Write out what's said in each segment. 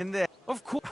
In there. Of course.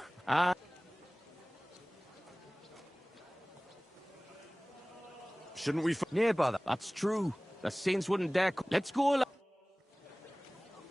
Shouldn't we? Nearby that. That's true. The saints wouldn't dare. Let's go.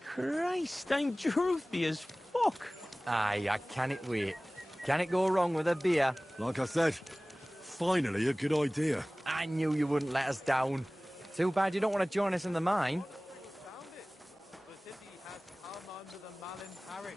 Christ, I'm droopy as fuck. Aye, I can't wait. Can it go wrong with a beer? Like I said, finally a good idea. I knew you wouldn't let us down. Too bad you don't want to join us in the mine. The city has come under the Malin parish.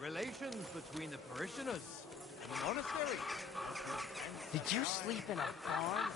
Relations between the parishioners and the monastery. Did you sleep in a barn?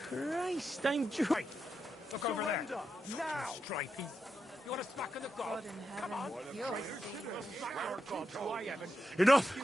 Christ, I'm droopy. Look over there. Now! Stripey. You want a smack in the god? Come on. Enough!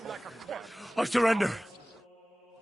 I surrender.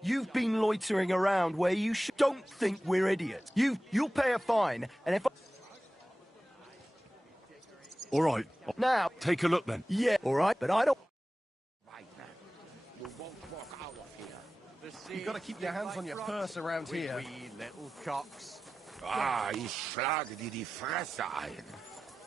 You've been loitering around where you don't think we're idiots. You'll pay a fine, and if All right, now, take a look then. yeah, all right, but I don't. You've got to keep your hands on your purse around here. Wee little cocks. Ah, ich schlage dir die Fresse ein.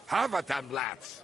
Have them lads.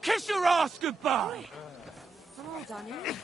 Kiss your ass goodbye. Come on, Danny.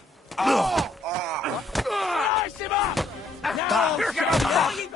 Slice him up. Now, Here comes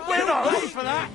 we're not ready for that.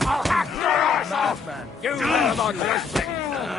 I'll hack your ass off, man. You let him on this thing.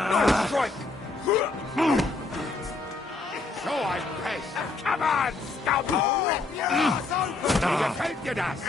No strike. So I pace. Come on, scalp. Rip your ass open. You painted us.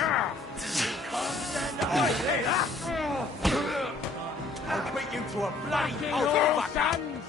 I'll beat you to a bloody Your sons.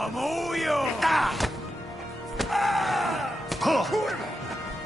I'm all yours.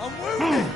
I'm wounded.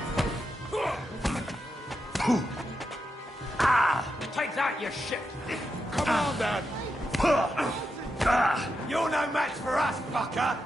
Take that, you shit. Come on, then. You're no match for us, fucker.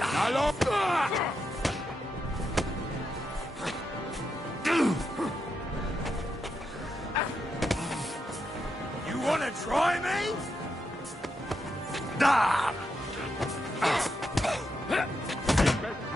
Hello. You want to try me?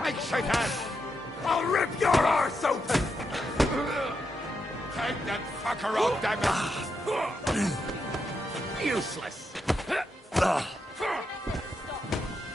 Make shake hands. I'll rip your arse open. Take that fucker out, damn it. Useless.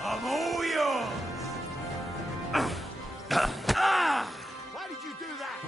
I'm all yours. Why did you do that?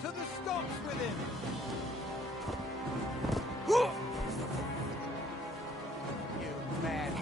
To the stocks with him. You mad.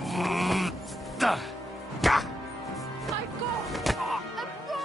My God! Let go!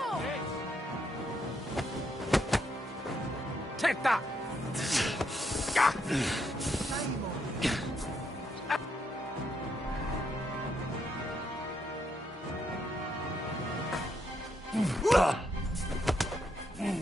Take that.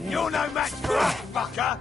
You're no match for us, fucker.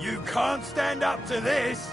You can't stand up to this.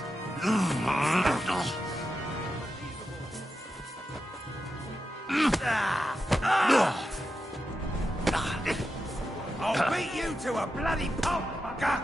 I'll beat you to a bloody pulp, fucker!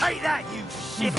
Take that, you shit!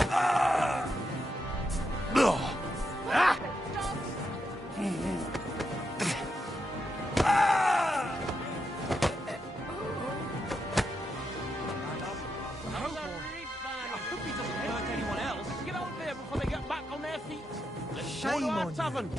Shame on tavern.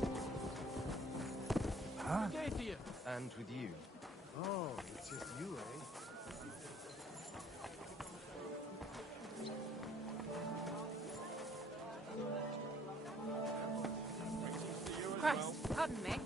Huh? Gate to you. And with you. Oh, it's just you, eh? Christ, pardon me.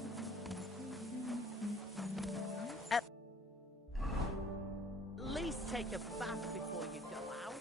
At least take a bath before you go out.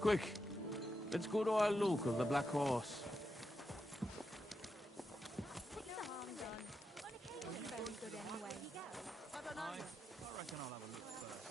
Quick, let's go to our local, the Black Horse. Very good anyway. I reckon I'll have a look first.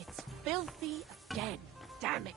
It's filthy again. Damn it.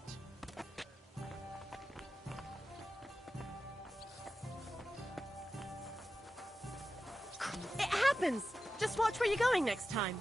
It happens. Just watch where you're going next time.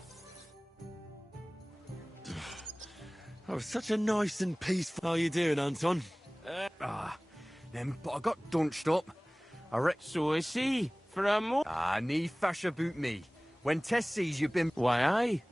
Oh, such a nice and peaceful... How you doing, Anton? But I got dunched up. I So I see. For a mo... Ní fash about me. When Tess sees you've been... Why, aye.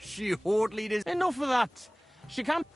she hardly does... Enough of that. She can't...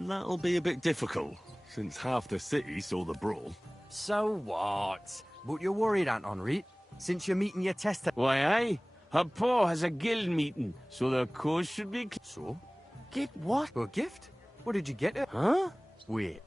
That'll be a bit difficult, since half the city saw the brawl. So what? But you're worried, Anton, right? Since you're meeting your tester... Why, aye. Her pa has a guild meeting, so the coast should be... So? Get what? A gift? What did you get her? Huh? Wait.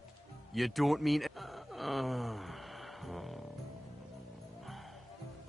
You don't mean... Oh,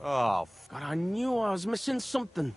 God, I knew I was missing something.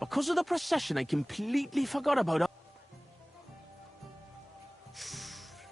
Because of the procession, I completely forgot about it.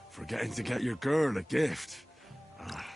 Forgetting to get your girl a gift.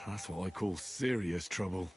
That's what I call serious trouble.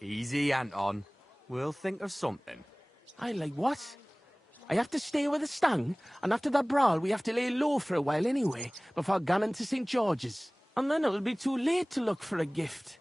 easy, Anton. We'll think of something. I like what? I have to stay with the stang, and after that brawl we have to lay low for a while anyway, before going to St. George's. And then it'll be too late to look for a gift.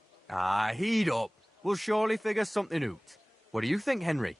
Heat up. We'll surely figure something out. What do you think, Henry?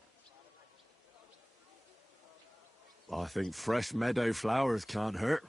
I think fresh meadow flowers can't hurt.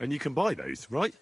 And you can buy those, right?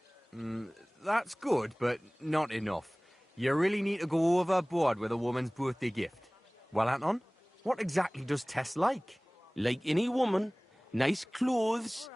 That's good, but not enough. You really need to go overboard with a woman's birthday gift. Well, Anton, what exactly does Tess like? Like any woman, nice clothes,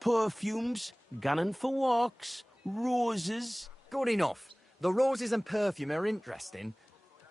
perfumes, going for walks, roses. Good enough. The roses and perfume are interesting.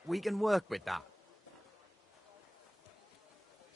We can work with that.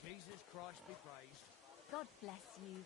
Jesus Christ be praised. God bless you.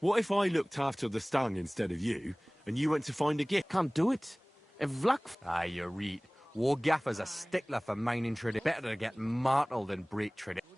What if I looked after the stang instead of you, and you went to find a gift? Can't do it. If Vlack... You read. War Gaffer's a stickler for mining tradition. Better to get martled than break tradition.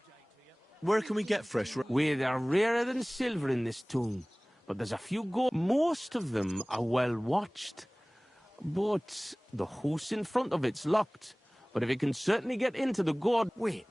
Where can we get fresh... Where they're rarer than silver in this town. But there's a few gold. Most of them are well watched. But the house in front of it's locked. But if you can certainly get into the gourd... Wait,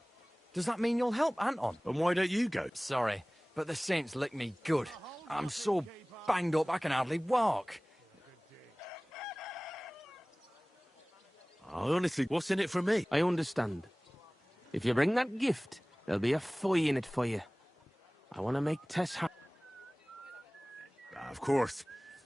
does that mean you'll help, Anton? And why don't you go? Sorry, but the saints licked me good. I'm so banged up I can hardly walk. Honestly, what's in it for me? I understand. If you bring that gift, there'll be a fee in it for you. I want to make Tess happy. Of course.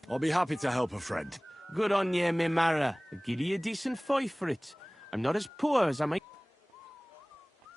I'll be happy to help a friend. Good on ye, me Mara. I'll give you a decent fee for it. I'm not as poor as I might...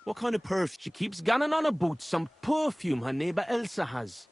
What kind of perfume? She keeps ganning on about some perfume her neighbour Elsa has.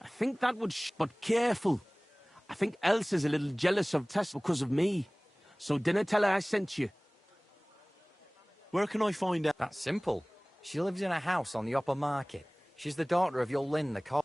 I think that would but careful. I think Elsa's a little jealous of Tess because of me. So dinna tell her I sent you. Where can I find out? That's simple. She lives in a house on the upper market. She's the daughter of your Lynn, the cop.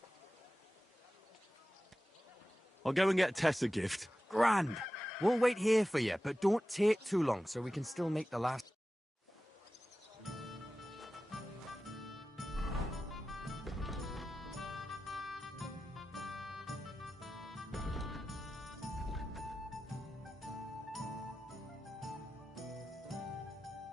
I'll go and get Tess a gift. Grand. We'll wait here for you, but don't take too long so we can still make the last...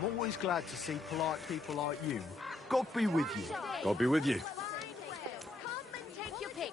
I'm always glad to see polite people like you. God be with you. God be with you. Come and take your pick.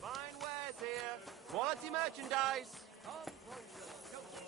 Fine wares here. Quality merchandise.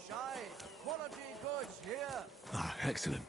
Shine. Quality goods here. Ah, excellent.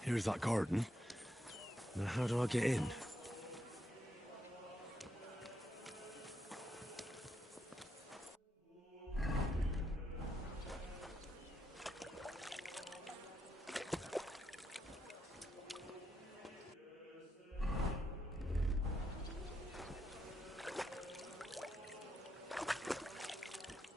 Here's that garden. Now, how do I get in?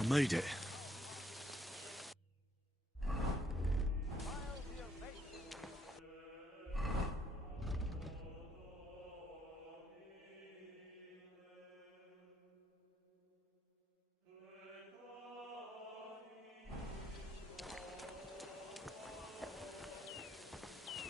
I made it.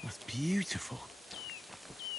That's beautiful.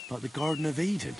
Like the Garden of Eden.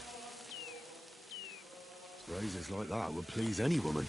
Roses like that would please any woman.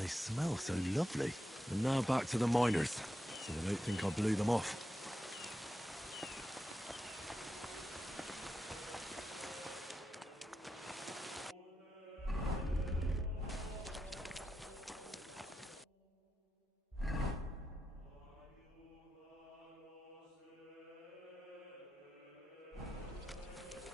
They smell so lovely. And now back to the miners, so they don't think I blew them off.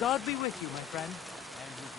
God be with you, my friend. And with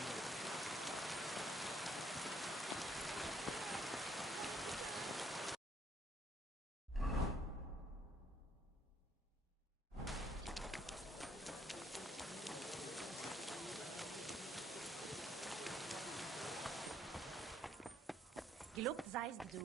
Gelobt seist du,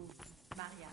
Maria.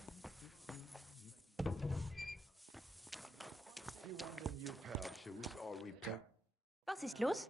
Was ist los?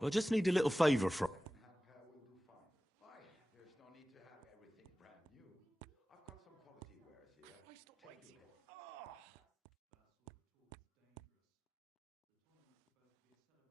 I just need a little favour from...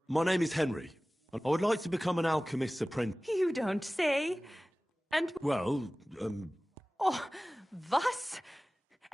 My name is Henry. I would like to become an alchemist's apprentice. You don't say. And Well, oh, was?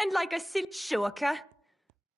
And like a silk schurke?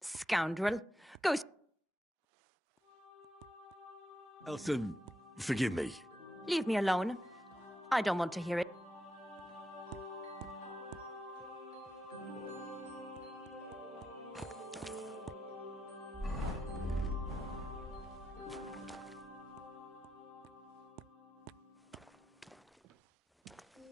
Scoundrel. Go. Elsa, forgive me. Leave me alone. I don't want to hear it.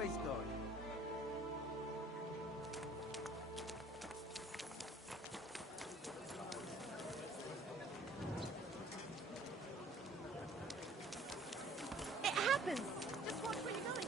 race going? It happens! Just watch where you're going.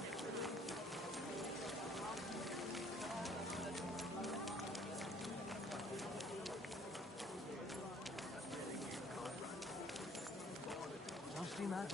Don't see man.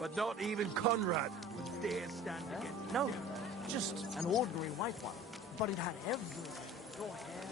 But not even Conrad would dare stand against No, just an ordinary white one. But it had everything. Your hair.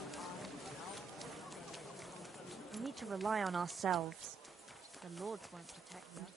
We need to rely on ourselves. The Lords won't protect us.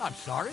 I'm sorry.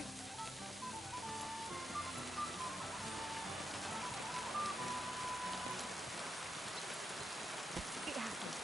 It happened.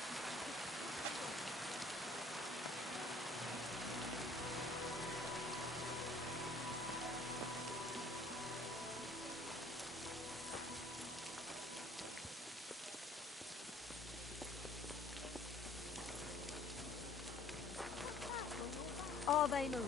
Ave Maria.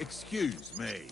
Excuse me.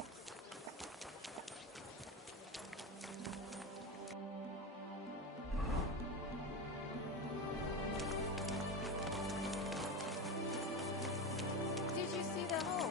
Did you see the hole?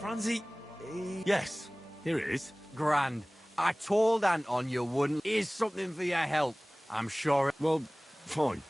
Franzi? Yes, here it is. Grand. I told Anton you wouldn't. Here's something for your help. I'm sure. Well, fine.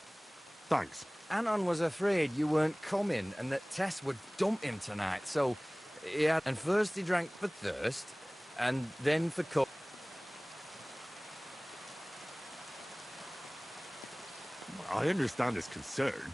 Thanks. Anton was afraid you weren't coming and that Tess would dump him tonight, so yeah. And first he drank for thirst, and then for cup. I understand his concern,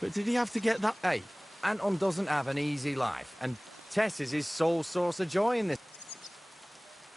but did he have to get that? Hey, Anton doesn't have an easy life, and Tess is his sole source of joy in this.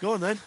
Go on then.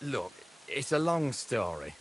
Look, it's a long story.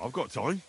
I've got time.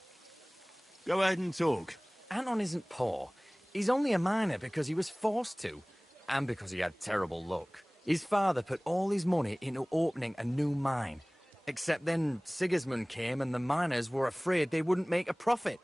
Go ahead and talk. Anton isn't poor. He's only a miner because he was forced to, and because he had terrible luck. His father put all his money into opening a new mine. Except then Sigismund came and the miners were afraid they wouldn't make a profit.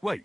Wait,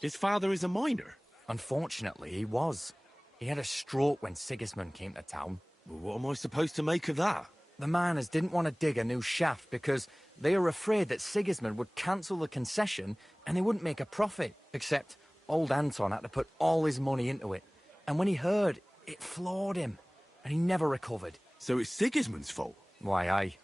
his father is a miner? Unfortunately, he was. He had a stroke when Sigismund came to town. Well, what am I supposed to make of that? The miners didn't want to dig a new shaft because they were afraid that Sigismund would cancel the concession and they wouldn't make a profit. Except old Anton had to put all his money into it. And when he heard, it floored him. And he never recovered. So it's Sigismund's fault? Why, aye.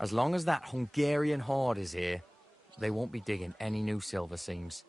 As long as that Hungarian horde is here, they won't be digging any new silver seams.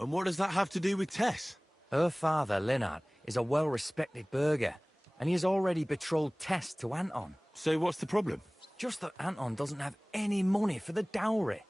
And what does that have to do with Tess? Her father, Linnart, is a well-respected burgher, and he has already betrothed Tess to Anton. So what's the problem? Just that Anton doesn't have any money for the dowry.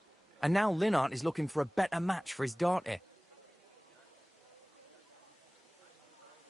And now Linnart is looking for a better match for his daughter.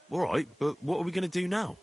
All right, but what are we going to do now?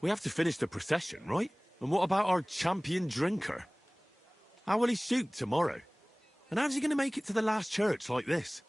We have to finish the procession, right? And what about our champion drinker? How will he shoot tomorrow? And how's he going to make it to the last church like this?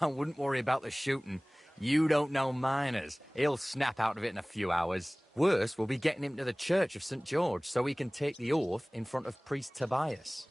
I wouldn't worry about the shooting. You don't know miners. He'll snap out of it in a few hours. Worse, we'll be getting him to the Church of St. George so he can take the oath in front of Priest Tobias.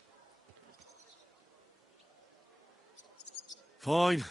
Fine.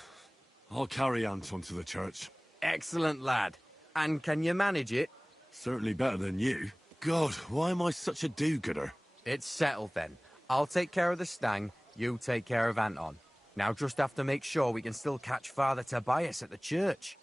I'll carry Anton to the church. Excellent, lad. And can you manage it? Certainly better than you. God, why am I such a do-gooder? It's settled then. I'll take care of the stang, you take care of Anton. Now just have to make sure we can still catch Father Tobias at the church.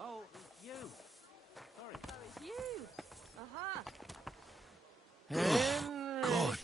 Oh, you. Sorry. So it's you. Aha. God,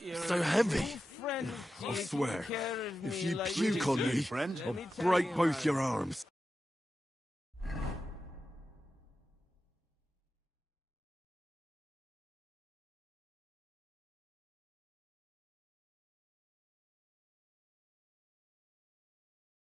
You're so a heavy. true friend, I taking swear, care of if me you like puke on me, friend. I'll Let me tell break you, both man. your arms.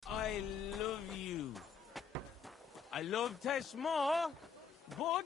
I love you. I love Tess more, but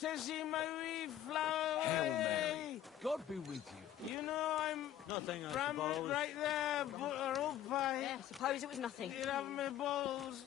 Tessie, my wee flower. Hail Mary. God be with you. You know I'm Nothing, I ramming suppose. right there, butter up pie. Yeah, suppose it was nothing. You have my balls.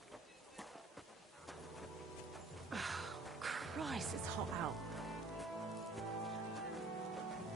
Christ, it's hot out.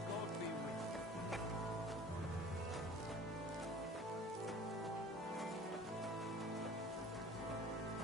God be with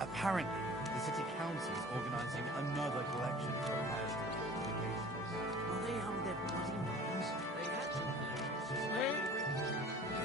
Apparently, the city council is organising another collection for repairs to fortifications. Well, they have their bloody names. They had some collections. Hey,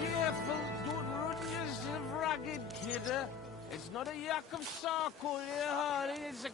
careful, don't run yourself ragged, kidder. It's not a yak of charcoal you're hurling, it's a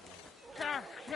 fucking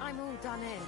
I'm all done in.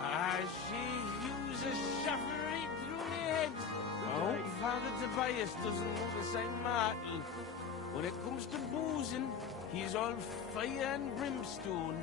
I see you's a shafting right through me head. I hope Father Tobias doesn't know the same Martel. When it comes to boozing, he's all fire and brimstone.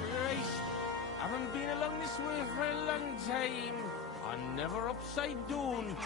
Christ, I haven't been along this way for a long time. I'm never upside down.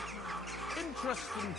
Interesting.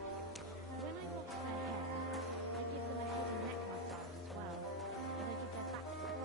Well, when I wash their hair, I give them a head and neck massage as well. And I give their backs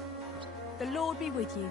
a proper The Lord be with you.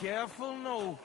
Careful now.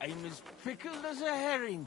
I'm as pickled as a herring.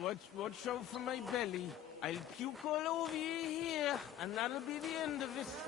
Watch out for my belly. I'll puke all over you here, and that'll be the end of it. Still,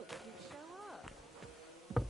it didn't show up.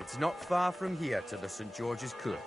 It's not far from here to the St. George's Kirk.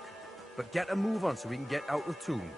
But get a move on so we can get out of town.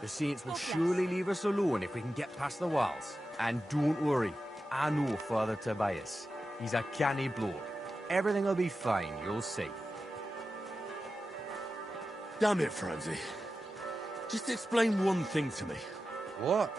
The saints will God bless. surely leave us alone if we can get past the walls. And don't worry, I know Father Tobias. He's a canny bloke. Everything will be fine, you'll see. Damn it, Francie. Just explain one thing to me. What?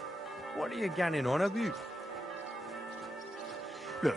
What are you ganning on about? Look,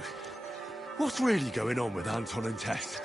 what's really going on with Anton and Tess?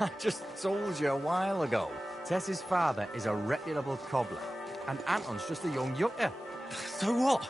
I just told you a while ago. Tess's father is a reputable cobbler, and Anton's just a young yucker. So what?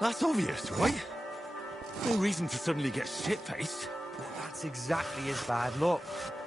That's obvious, right? No reason to suddenly get shit-faced. That's exactly his bad luck.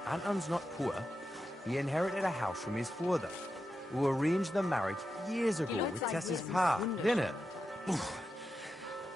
Anton's not poor. He inherited a house from his father, who arranged the marriage years ago with Tess's pa, didn't it?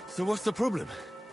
So what's the problem?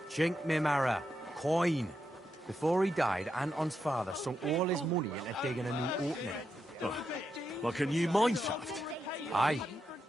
Chink me Mara, coin. Before he died, Anton's father sunk all his money into digging a new opening. Oh, like a new mine shaft? Aye.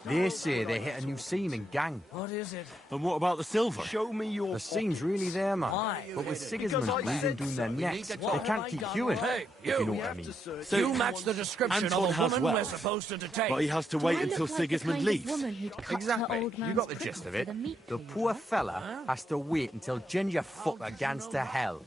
They say they hit a new seam in gang. What is it? And what about the silver? Show me your... The seam's really there, man. But with Sigismund breathing down their necks, they can't keep queuing, if you know what I mean. So you match the description Anton of a has woman we're wealth, supposed to detain. but he has to wait until Sigismund leaves. Exactly. You got the gist of it. The poor fella has to wait until Ginger fucker gans to hell.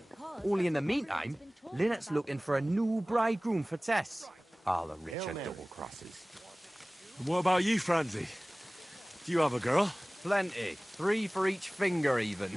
Only in the meantime, Lynette's looking for a new bridegroom for Tess. All the Richard double crosses. And what about you, Francie? Do you have a girl? Plenty. 3 for each finger, even.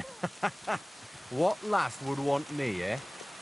What lass would want me, eh?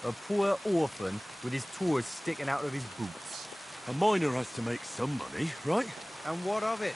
A poor orphan with his toes sticking out of his boots. A miner has to make some money, right? And what of it?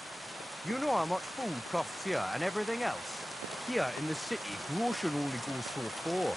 You know how much food costs here and everything else? Here in the city, grocery only goes so far.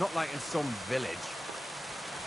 Not like in some village.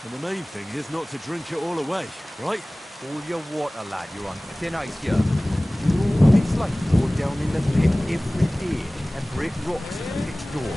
And the main thing is not to drink it all away, right? Hold your water, lad. You're on thin ice here. You know what it's like to go down in the pit every day and break rocks in the pitch door.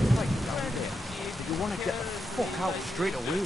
It's like down there, but you want to get the fuck out straight away.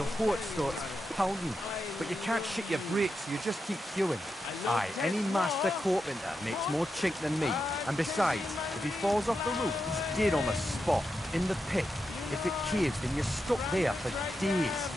Your heart starts pounding, but you can't shit your brakes, so you just keep queuing. Aye, any master carpenter makes more chink than me, and besides, if he falls off the roof, he's dead on the spot, in the pit. If it caves, then you're stuck there for days.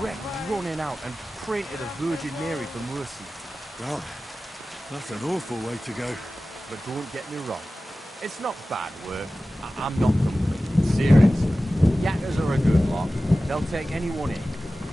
Breath running out and praying to the Virgin Mary for mercy. Well, that's an awful way to go. But don't get me wrong, it's not bad work. I'm not complaining. Serious. Yakkers are a good lot. They'll take anyone in.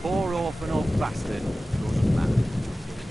Poor orphan or bastard, doesn't matter.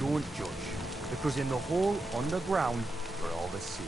Don't judge, because in the hole underground, we're all the same.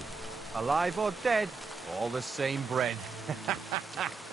Alive or dead, all the same bread.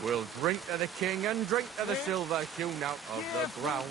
We'll drink to the king and drink to the silver hewn out of the ground.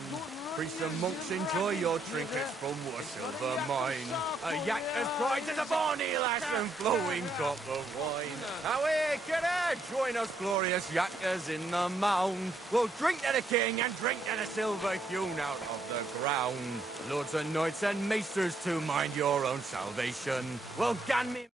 Priests and monks, enjoy your trinkets from our silver mine. A yakker's pride is a bonny lass and flowing cup of wine. Away, kidder, join us glorious yakkers in the mound. We'll drink to the king and drink to the silver hewn out of the ground. Lords and knights and maesters to mind your own salvation. Well, gan me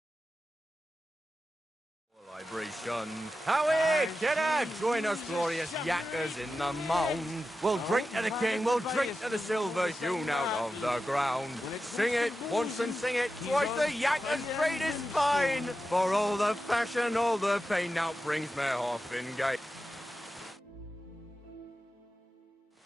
vibration. Away, kidder! Join us, glorious yakkers in the mound. We'll drink to the king, we'll drink to the silver hewn out of the ground. Sing it once and sing it twice, the yakker's trade is fine. For all the fashion, all the pain now brings me off in gate.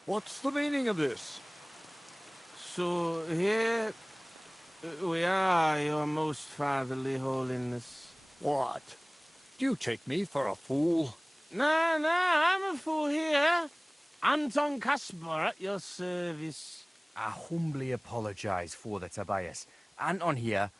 What's the meaning of this? So here we are, your most fatherly holiness. What? Do you take me for a fool? Nah, I'm a fool here. Anton Casper at your service. I humbly apologize for the Tobias. Anton here.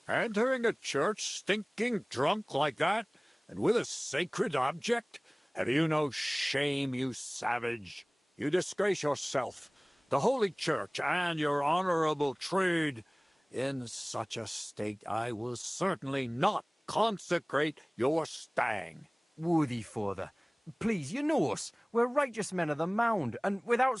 Entering a church stinking drunk like that? And with a sacred object? Have you no shame, you savage? You disgrace yourself, the Holy Church, and your honorable trade. In such a state, I will certainly not consecrate your stang. Worthy father, please, you know us. We're righteous men of the mound, and without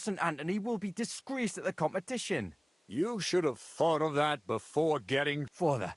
St. Anthony, we'll be disgraced at the competition. You should have thought of that before getting... Father,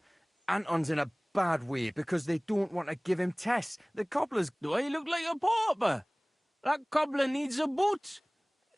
Anton's in a bad way because they don't want to give him Tess. The cobbler's... Do I look like a pauper? That cobbler needs a boot.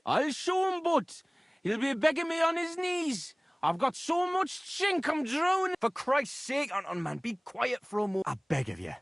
I'll show him boot. He'll be begging me on his knees. I've got so much chink I'm drowning. For Christ's sake, Anton, man, be quiet for a moment. I beg of you.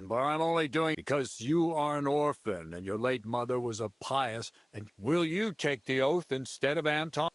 But I'm only doing because you are an orphan and your late mother was a pious. And will you take the oath instead of Anton?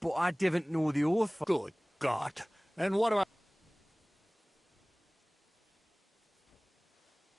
But I didn't know the oath. Good God. And what about...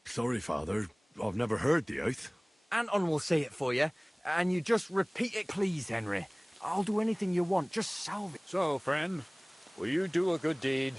Sorry, Father. I've never heard the oath. Anton will say it for you, and you just repeat it, please, Henry. I'll do anything you want, just salve it. So, friend, will you do a good deed?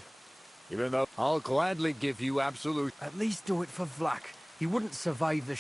Even though I'll gladly give you absolute... At least do it for Vlak. He wouldn't survive the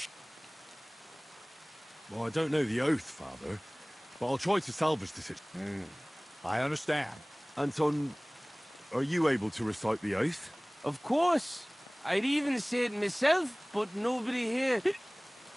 Well, I don't know the oath, Father, but I'll try to salvage the situation. I understand. Anton, are you able to recite the oath? Of course. I'd even say it myself, but nobody here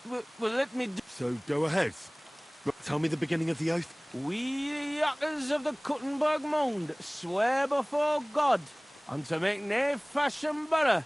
will let me do. So go ahead. But tell me the beginning of the oath. We, the yakkers of the Kuttenberg Mound, swear before God, and to make nae fashion better,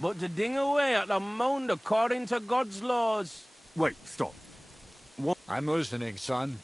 but to ding away at the mound according to God's laws. Wait, stop. What? I'm listening, son,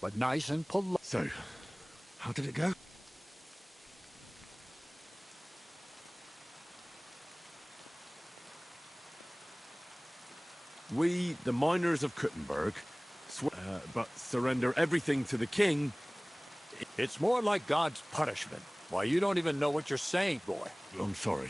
but nice and polite. So, how did it go? We, the miners of Kuttenberg, but surrender everything to the king. It's more like God's punishment. Why, you don't even know what you're saying, boy. I'm sorry.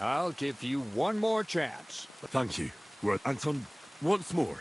I'll give you one more chance. Thank you. Well, Anton, once more.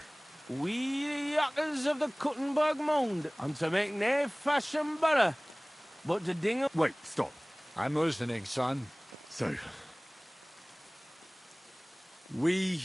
We, the yakkers of the Kuttenberg Mound, and to make nae fashion better, but to ding. Wait, stop. I'm listening, son. So, we,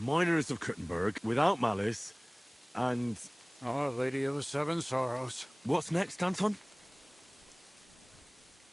miners of Kuttenberg, without malice, and... Our Lady of the Seven Sorrows. What's next, Anton?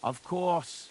Of course.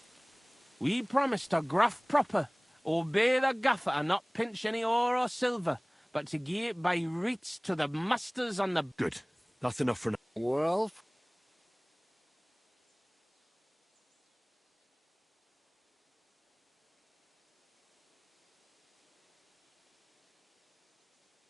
We promise to graft proper, obey the gaffer and not pinch any ore or silver, but to gie it by rights to the masters on the... Good. That's enough for now. Well...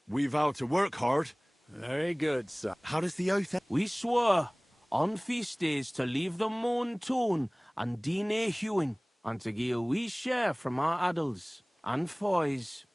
We vow to work hard. Very good, son. How does the oath end? We swore on feast days to leave the moon tune and do nae hewing, and to gie a wee share from our addles and foys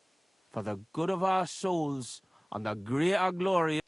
for the good of our souls and the greater glory.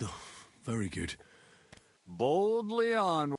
Very good. Boldly on.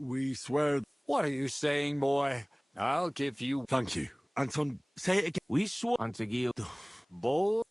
We swear... What are you saying, boy? I'll give you... Thank you. Anton, say it again. We swore and to gie... Bold...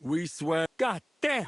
We swear... God damn!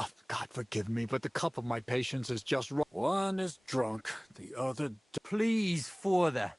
Oh, God forgive me, but the cup of my patience is just wrong. One is drunk, the other... Please, father.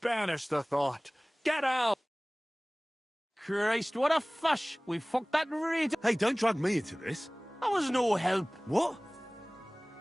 Banish the thought. Get out! Christ, what a fush! We fucked that rate. Hey, don't drag me into this. That was no help. What?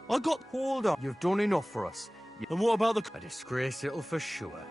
I got... Hold on. You've done enough for us. And what about the... A disgrace it'll for sure.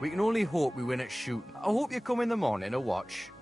We can only hope we win at shooting. I hope you come in the morning to watch.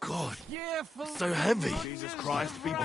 God, Careful. so heavy. Jesus Christ, people...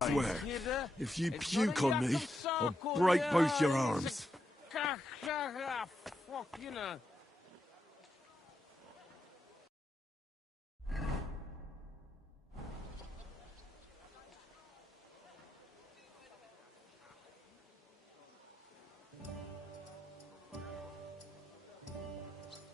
I swear, if you puke on me, I'll break both your arms. Fuck, you know.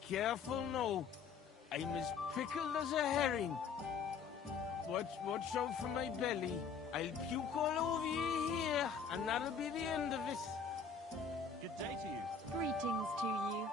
Careful now. I'm as pickled as a herring. Watch out for my belly. I'll puke all over you here, and that'll be the end of it. Good day to you. Greetings to you.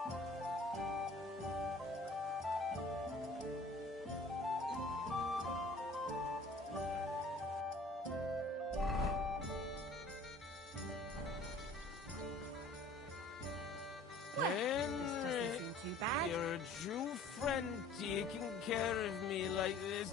Henry, Doesn't seem too bad. you're a true friend taking care of me like this.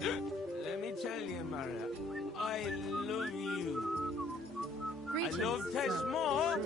Let me tell you, Mara, I love you. Greetings. I love Tess more,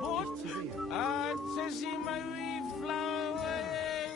but to see my wee flower away.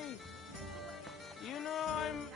You know I'm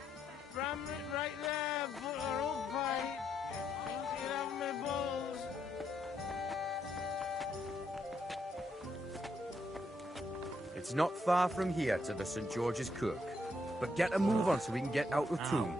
right there, but her old pie. You can have my balls. It's not far from here to the St. George's Kirk. But get a move on so we can get out of town.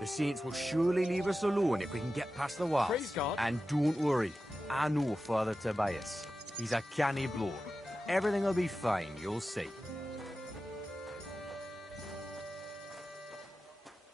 The Saints will surely leave us alone if we can get past the walls. Praise God. And don't worry, I know Father Tobias. He's a canny bloke. Everything will be fine, you'll see.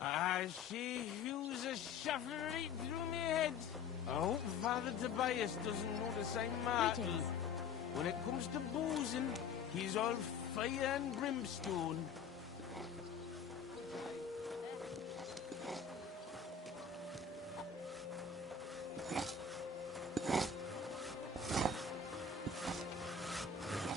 I see Hughes a shuffling right through me head. I hope Father Tobias doesn't notice I'm mortal. Greetings. When it comes to boozing, he's all fire and brimstone.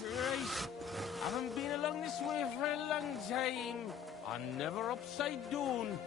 Christ, I haven't been along this way for a long time. I'm never upside down.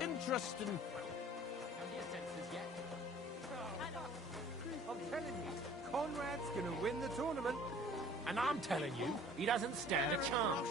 Interesting. I'm telling you, Conrad's gonna win the tournament. And I'm telling you, he doesn't stand a chance.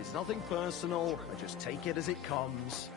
It's nothing personal. I just take it as it comes.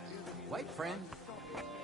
Wait, friend.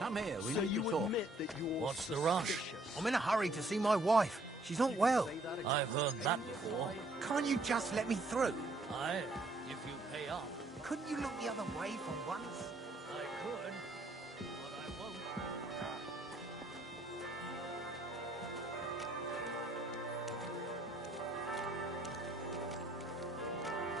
Come here, we So need you to talk. admit that you're What's the rush? suspicious? I'm in a hurry to see my wife. She's not well. I've heard that before. Can't you just let me through? Aye, if you pay up. Couldn't you look the other way for once? I could, but I won't.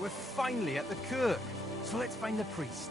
We're finally at the Kirk, so let's find the priest.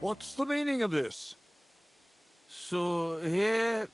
What's the meaning of this? So here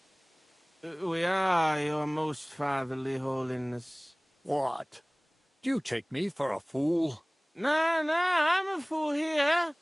we are, your most fatherly holiness. What? Do you take me for a fool? Nah, I'm a fool here.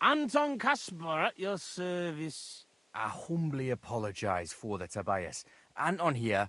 Anton Casper at your service. I humbly apologize, Father Tobias. Anton here.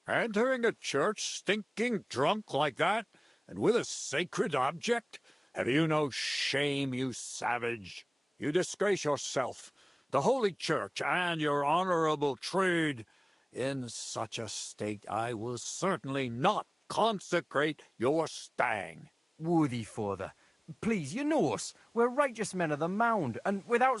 Entering a church stinking drunk like that, and with a sacred object? Have you no shame, you savage? You disgrace yourself, the Holy Church, and your honorable trade. In such a state, I will certainly not consecrate your stang. Worthy Father, please, you know us. We're righteous men of the Mound, and without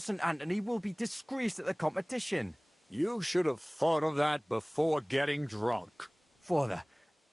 St. Anthony, we'll be disgraced at the competition. You should have thought of that before getting drunk. Father,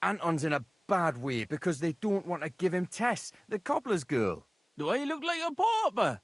Anton's in a bad way because they don't want to give him Tess, the cobbler's girl. Do I look like a pauper?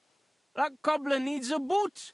That cobbler needs a boot.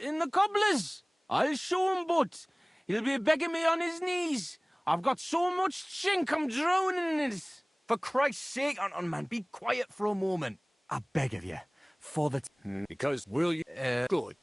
In the cobbler's. I'll show him boot. He'll be begging me on his knees. I've got so much chink I'm drowning in it. For Christ's sake, Anton, man, be quiet for a moment. I beg of you. Father... Because will you... Good.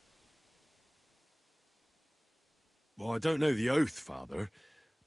Well, I don't know the oath, Father,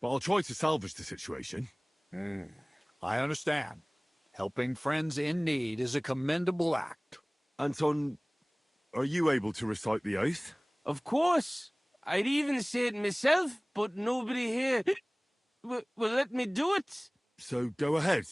but I'll try to salvage the situation. I understand. Helping friends in need is a commendable act. Anton, are you able to recite the oath? Of course. I'd even say it myself, but nobody here will let me do it. So go ahead,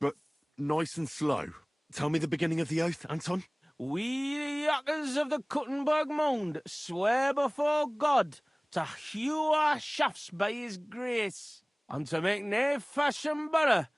but nice and slow. Tell me the beginning of the oath, Anton. We, the Yakkers of the Kuttenberg Mound, swear before God to hew our shafts by his grace, and to make nae fashion better,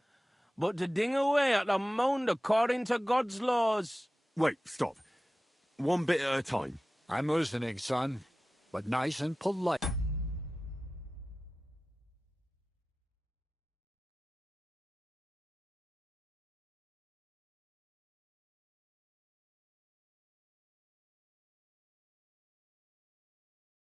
but to ding away at the mound according to God's laws. Wait, stop. One bit at a time. I'm listening, son, but nice and polite.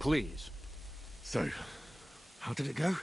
Please. So, how did it go?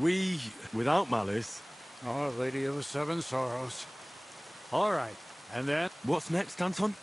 We, without malice... Our Lady of the Seven Sorrows. All right, and then? What's next, Anton?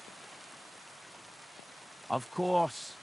Of course.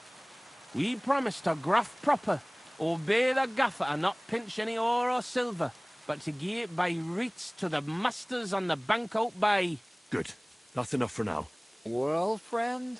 We promise to graft proper, obey the gaffer and not pinch any ore or silver, but to gie it by reets to the masters on the bank out bay. Good. That's enough for now. Well, friend?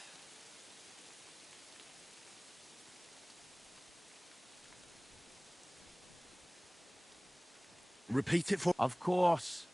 Repeat it for... Of course.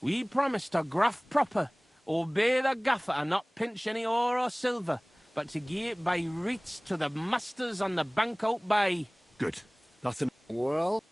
We promise to graft proper, obey the gaffer and not pinch any ore or silver, but to gie it by reets to the masters on the bank out bay. Good. That's enough. Well?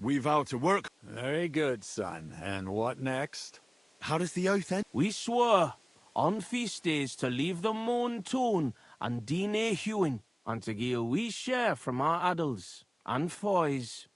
We vow to work... Very good, son. And what next? How does the oath end? We swore on feast days to leave the moan tone and do nae hewing, and to gie a wee share from our addles and foys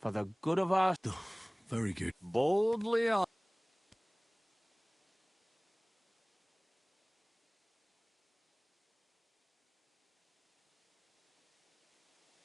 for the good of our... Very good. Boldly on.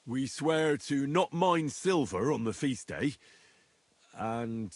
We swear to not mine silver on the feast day, and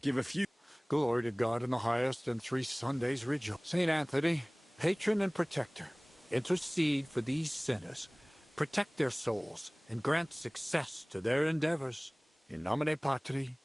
give a few... Glory to God in the highest, and 3 Sundays rejoice. St. Anthony, patron and protector, intercede for these sinners, protect their souls, and grant success to their endeavors. In nomine Patri,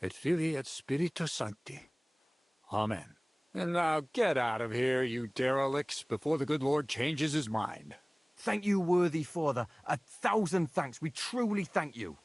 et Filii, et Spiritus Sancti. Amen. And now get out of here, you derelicts, before the good Lord changes his mind. Thank you, worthy father. 1,000 thanks. We truly thank you.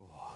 Oh,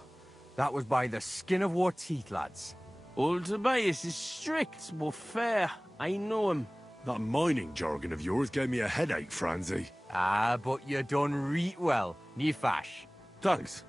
that was by the skin of our teeth, lads. Old Tobias is strict but fair. I know him. That mining jargon of yours gave me a headache, Franzi. Ah, but you done reet well, nie fash. Thanks.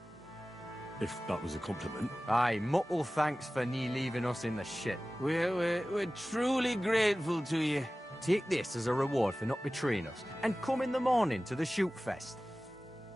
If that was a compliment. Aye, muckle thanks for nie leaving us in the shit. We're truly grateful to you. Take this as a reward for not betraying us, and come in the morning to the shoot fest.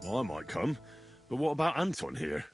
Well, I might come, but what about Anton here?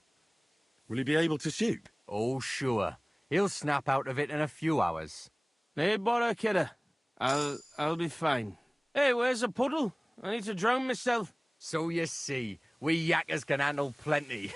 Will he be able to shoot? Oh, sure. He'll snap out of it in a few hours. Hey, bother, kidder. I'll be fine. Hey, where's the puddle? I need to drown myself. So you see, we yakkers can handle plenty.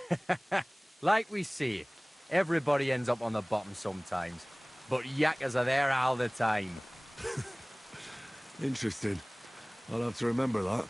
Like we see, everybody ends up on the bottom sometimes, but yakkers are there all the time. Interesting. I'll have to remember that.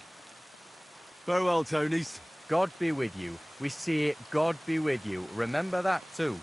Farewell, Tonys. God be with you. We say, God be with you. Remember that too.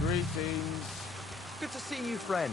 Greetings. Good to see you, friend.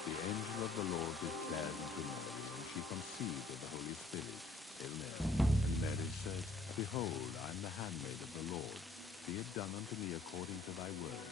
The angel of the Lord declared unto Mary, and she conceived of the Holy Spirit. Hail Mary. And Mary said, Behold, I am the handmaid of the Lord. Be it done unto me according to thy word.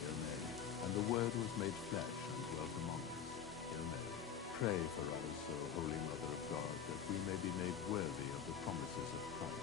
Hail Mary. And the Word was made flesh and dwelt among us. Hail Mary. Pray for us, O Holy Mother of God, that we may be made worthy of the promises of Christ.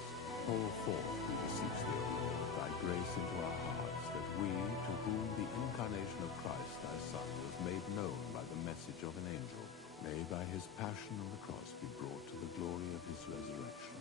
Pour forth, we beseech thee, O Lord, thy grace into our hearts, that we, to whom the incarnation of Christ thy Son was made known by the message of an angel, may by his passion on the cross be brought to the glory of his resurrection.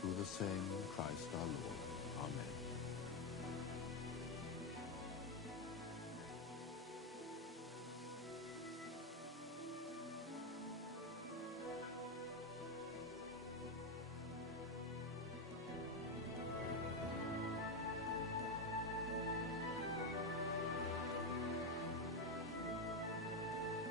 Through the same Christ our Lord. Amen.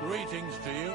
Greetings to you.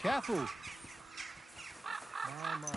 Careful! My, my.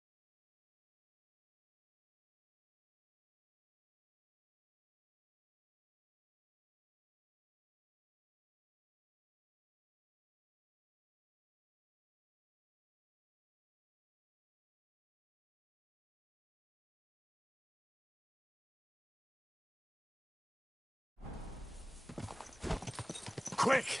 Quick!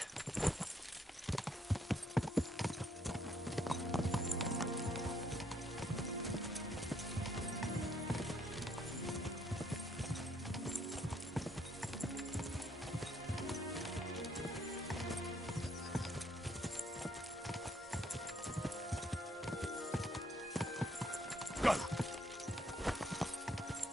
Go!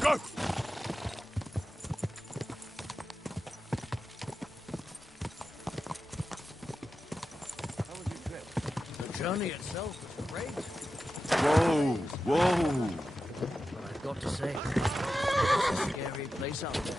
Go! How was your trip? The journey itself was great. Whoa! Whoa! But I've got to say, it's a scary place out there.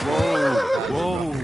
Whoa! Whoa!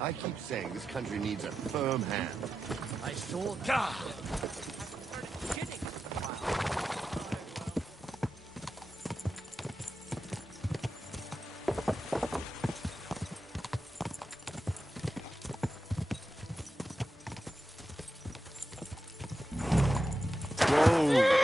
I keep saying this country needs a firm hand. I saw that.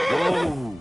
Whoa!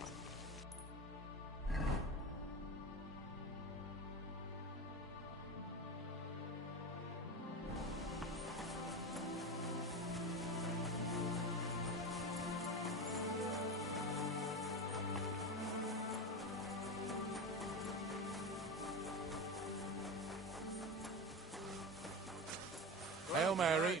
Hail Mary.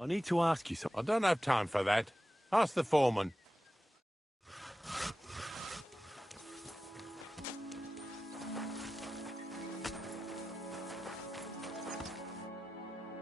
I need to ask you something. I don't have time for that. Ask the foreman.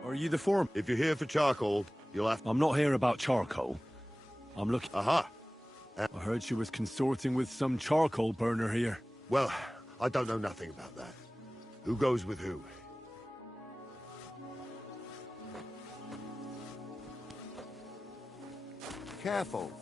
Are you the foreman? If you're here for charcoal, you'll have... I'm not here about charcoal. I'm looking... Aha! I heard she was consorting with some charcoal burner here. Well, I don't know nothing about that. Who goes with who? Careful.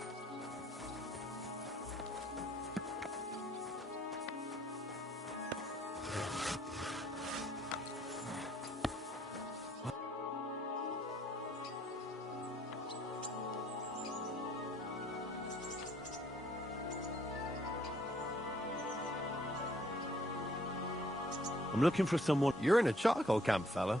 I'm looking for someone... You're in a charcoal camp, fella.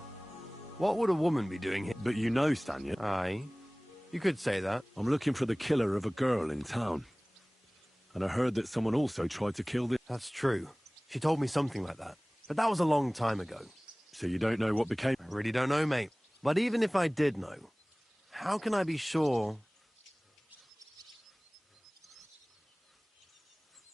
What would a woman be doing here? But you know, Stanya. Aye. You could say that. I'm looking for the killer of a girl in town. And I heard that someone also tried to kill this... That's true. She told me something like that. But that was a long time ago. So you don't know what became... I really don't know, mate. But even if I did know, how can I be sure...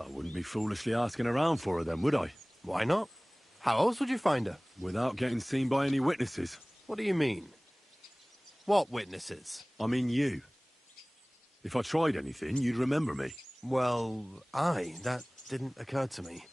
I wouldn't be foolishly asking around for her then, would I? Why not? How else would you find her? Without getting seen by any witnesses. What do you mean? What witnesses? I mean you. If I tried anything, you'd remember me. Well, that didn't occur to me.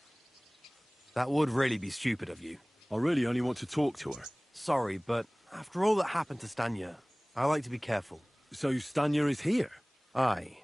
That would really be stupid of you. I really only want to talk to her. Sorry, but after all that happened to Stanya, I like to be careful. So Stanya is here? Aye.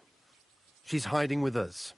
She's hiding with us.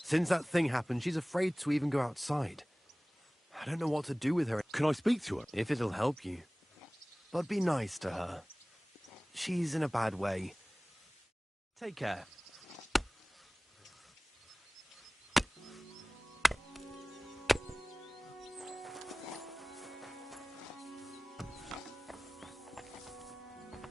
Since that thing happened, she's afraid to even go outside. I don't know what to do with her. Can I speak to her? If it'll help you. But be nice to her. She's in a bad way. Take care.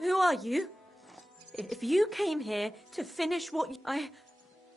Who are you? If you came here to finish what I'm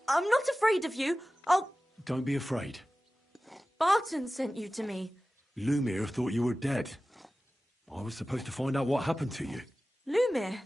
not afraid of you. Don't be afraid. Barton sent you to me. Lumir thought you were dead. I was supposed to find out what happened to you. Lumir?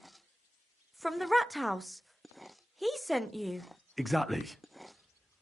From the rat house. He sent you. Exactly.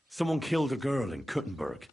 Someone killed a girl in Kuttenberg.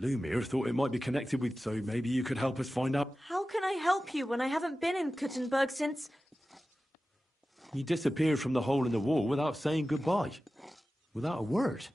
Lumir thought it might be connected with, so maybe you could help us find out. How can I help you when I haven't been in Kuttenberg since... You disappeared from the hole in the wall without saying goodbye. Without a word.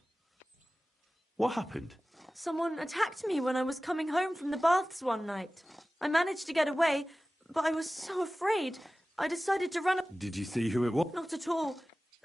What happened? Someone attacked me when I was coming home from the baths one night. I managed to get away, but I was so afraid. I decided to run... Did you see who it was? Not at all.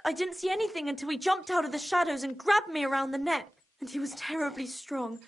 I didn't see anything until he jumped out of the shadows and grabbed me around the neck. And he was terribly strong.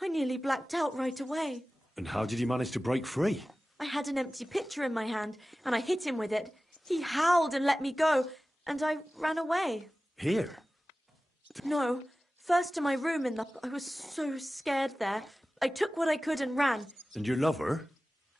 I nearly blacked out right away. And how did you manage to break free? I had an empty pitcher in my hand, and I hit him with it. He howled and let me go, and I ran away. Here? No. First to my room I was so scared there. I took what I could and ran. And your lover?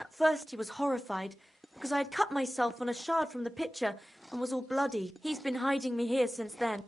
At first he was horrified, because I had cut myself on a shard from the pitcher and was all bloody. He's been hiding me here since then.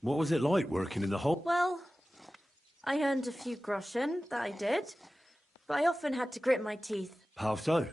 What was it like working in the hole? Well, I earned a few groschen, that I did, but I often had to grit my teeth. How so?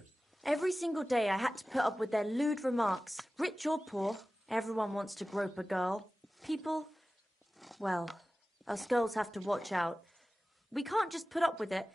Every single day I had to put up with their lewd remarks. Rich or poor, everyone wants to grope a girl. People, well, us girls have to watch out. We can't just put up with it,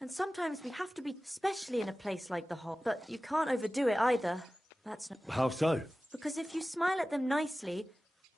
and sometimes we have to be, especially in a place like the hole. But you can't overdo it either. That's no... How so? Because if you smile at them nicely,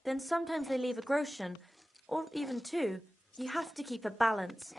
then sometimes they leave a groschen, or even two. You have to keep a balance.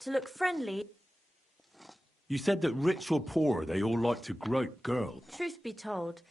To look friendly... You said that rich or poor, they all like to grope girls. Truth be told,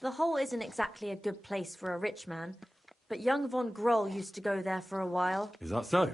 the hole isn't exactly a good place for a rich man, but young von Groll used to go there for a while. Is that so?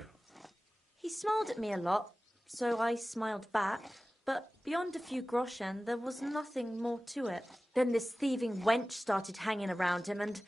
He smiled at me a lot, so I smiled back, but beyond a few groschen, there was nothing more to it. Then this thieving wench started hanging around him and...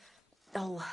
Oh,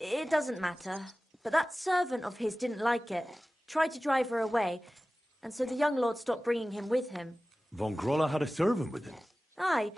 it doesn't matter. But that servant of his didn't like it, tried to drive her away, and so the young lord stopped bringing him with him. Von Grolla had a servant with him? Aye,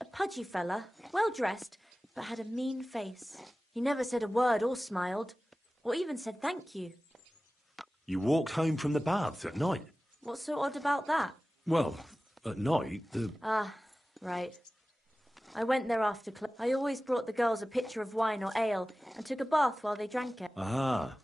a pudgy fella, well-dressed, but had a mean face. He never said a word or smiled, or even said thank you. You walked home from the baths at night? What's so odd about that? Well, at night, the... Ah, right. I went there after I always brought the girls a pitcher of wine or ale and took a bath while they drank it. Ah.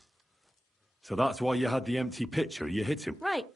So that's why you had the empty pitcher you hit him? Right.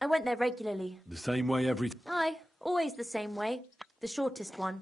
I went there regularly. The same way every... Aye, always the same way. The shortest one.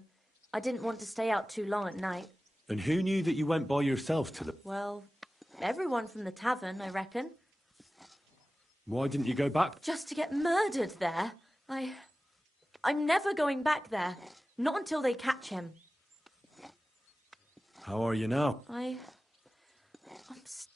I didn't want to stay out too long at night. And who knew that you went by yourself to the... Well, everyone from the tavern, I reckon. Why didn't you go back? Just to get murdered there. I'm never going back there. Not until they catch him. How are you now? And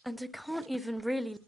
I can't even really...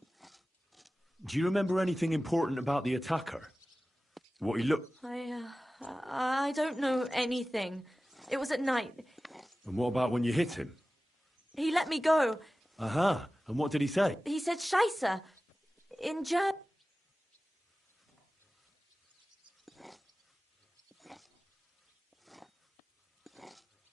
Do you remember anything important about the attacker? What he looked... I don't know anything. It was at night. And what about when you hit him? He let me go. Aha. And what did he say? He said Scheisse. In German.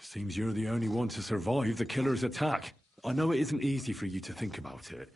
Seems you're the only one to survive the killer's attack. I know it isn't easy for you to think about it,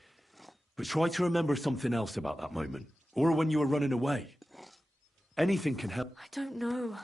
but try to remember something else about that moment, or when you were running away. Anything can help. I don't know.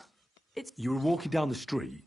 You were walking down the street.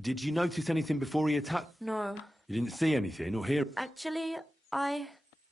Did you notice anything before he attacked? No. You didn't see anything or hear... Actually, I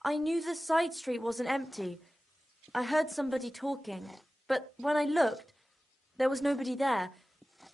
knew the side street wasn't empty. I heard somebody talking, but when I looked, there was nobody there.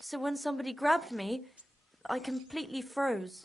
So when somebody grabbed me, I completely froze.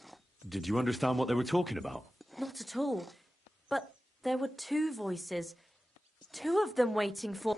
Did you understand what they were talking about? Not at all. But there were two voices. Two of them waiting for...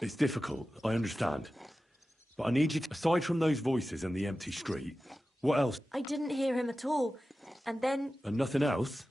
It's difficult, I understand. But I need you to... Aside from those voices and the empty street, what else? I didn't hear him at all. And then... And nothing else?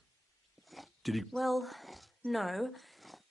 Did he... Well, no.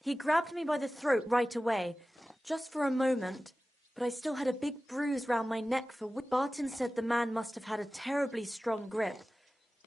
He grabbed me by the throat right away, just for a moment, but I still had a big bruise round my neck for which Barton said the man must have had a terribly strong grip,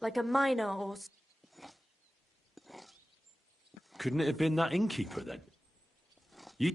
like a miner or... Couldn't it have been that innkeeper then?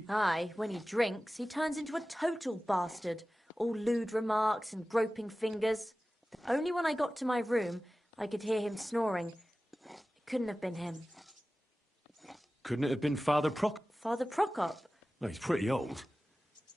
Aye, when he drinks, he turns into a total bastard, all lewd remarks and groping fingers. Only when I got to my room, I could hear him snoring. It couldn't have been him. Couldn't it have been Father Father Prokop? No, he's pretty old.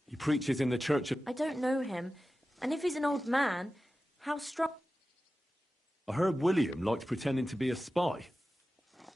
He preaches in the church of... I don't know him. And if he's an old man, how strong... I heard William liked pretending to be a spy.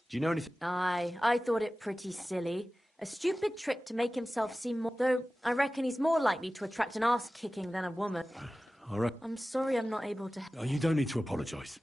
Do you know anything? Aye, I thought it pretty silly. A stupid trick to make himself seem more... Though, I reckon he's more likely to attract an arse-kicking than a woman. I'm sorry I'm not able to... Oh, you don't need to apologise.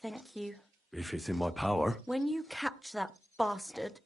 Thank you. If it's in my power. When you catch that bastard,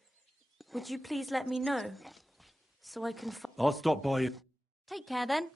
would you please let me know? So I can... I'll stop by... Take care, then.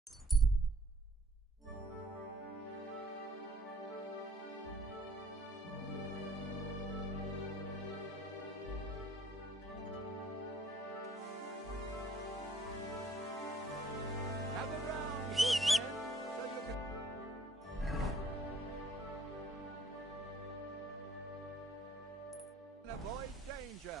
avoid danger.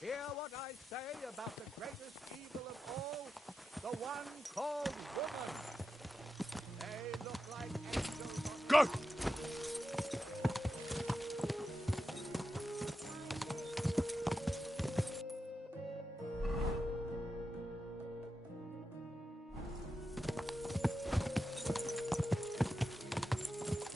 Hear what I say about the greatest evil of all, the one called woman. They look like angels on... Go!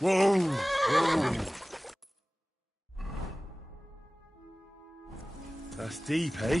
Whoa! Whoa! That's deep, eh?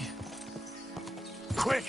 Quick!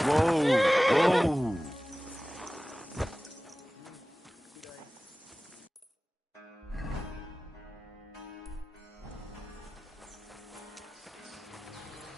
Whoa! Whoa!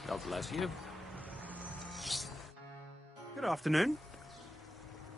God bless you. Good afternoon.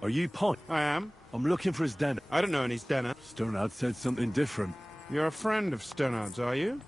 Are you Pine? I am. I'm looking for his den. I don't know any Stenner. Sternad said something different. You're a friend of Sternard's, are you?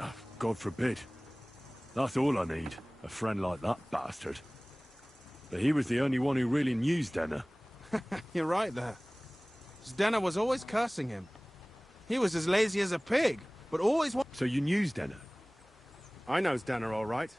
Ah, God forbid. That's all I need. A friend like that bastard. But he was the only one who really knew Stenner. You're right there. Stenner was always cursing him. He was as lazy as a pig, but always... So you knew Stenner? I know Stenner all right,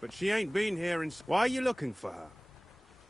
but she ain't been here in... Why are you looking for her?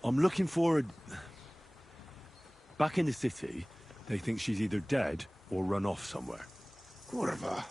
I'm looking for a... Back in the city, they think she's either dead or run off somewhere. Kurva.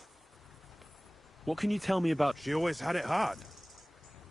What can you tell me about... She always had it hard.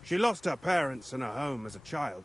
She lost her parents and her home as a child.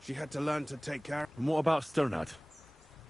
She had to learn to take care... And what about Sternad?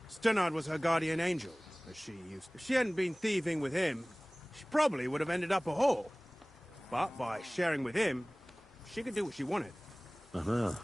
Sternard was her guardian angel, as she used. If she hadn't been thieving with him, she probably would have ended up a whore. But by sharing with him, she could do what she wanted. Uh-huh.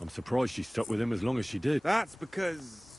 I'm surprised she stuck with him as long as she did. That's because...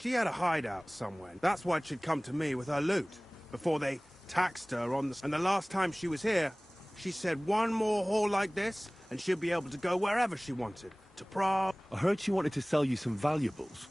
she had a hideout somewhere. That's why she'd come to me with her loot, before they taxed her on the... And the last time she was here, she said one more haul like this, and she'd be able to go wherever she wanted. To Prague. I heard she wanted to sell you some valuables.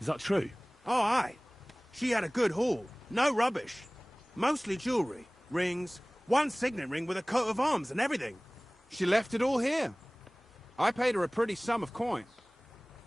Is that true? Oh, aye. She had a good haul. No rubbish. Mostly jewelry, rings, one signet ring with a coat of arms and everything. She left it all here. I paid her a pretty sum of coin.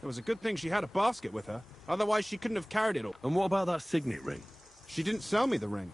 It was a good thing she had a basket with her. Otherwise, she couldn't have carried it all. And what about that signet ring? She didn't sell me the ring.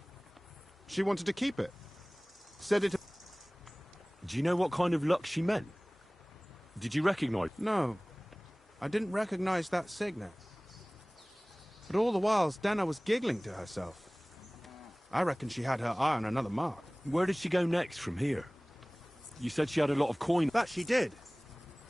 She wanted to keep it. Said it... Do you know what kind of luck she meant? Did you recognize... No. I didn't recognize that signet. But all the while, Stenner was giggling to herself. I reckon she had her eye on another mark. Where did she go next from here? You said she had a lot of coin. That she did.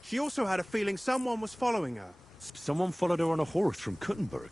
She also had a feeling someone was following her. Someone followed her on a horse from Kuttenberg.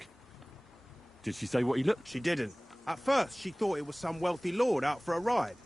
Did she say what he looked? She didn't. At first, she thought it was some wealthy lord out for a ride.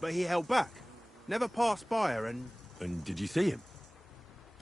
But he held back. Never passed by her and... And did you see him?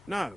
No.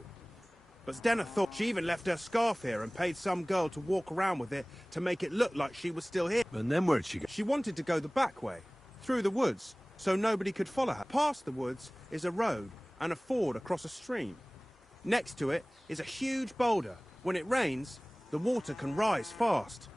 But Stenner thought she even left her scarf here and paid some girl to walk around with it to make it look like she was still here. And then where'd she go? She wanted to go the back way, through the woods, so nobody could follow her. Past the woods is a road and a ford across a stream. Next to it is a huge boulder. When it rains, the water can rise fast.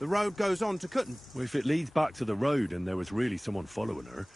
The road goes on to Kutten. Well, if it leads back to the road and there was really someone following her,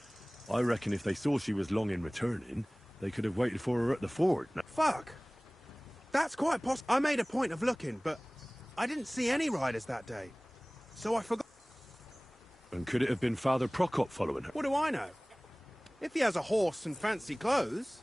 I reckon if they saw she was long in returning, they could have waited for her at the ford. Fuck! That's quite possible. I made a point of looking, but I didn't see any riders that day. So I forgot. And could it have been Father Prokop following her? What do I know? If he has a horse and fancy clothes.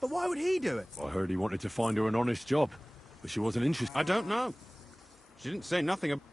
But why would he do it? I heard he wanted to find her an honest job, but she wasn't interested. I don't know. She didn't say nothing about...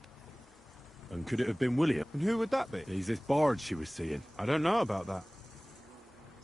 And could it have been William? And who would that be? He's this bard she was seeing. I don't know about that.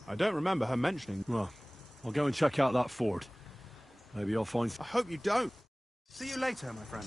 I don't remember her mentioning... Well, I'll go and check out that ford. Maybe I'll find... I hope you don't. See you later, my friend.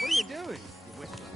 What are you doing? You whistler.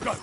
Go!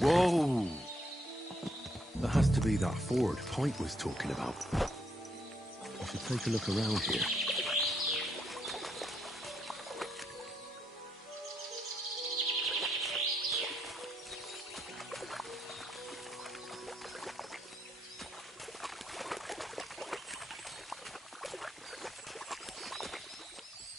Whoa! That has to be that ford Pint was talking about. I should take a look around here.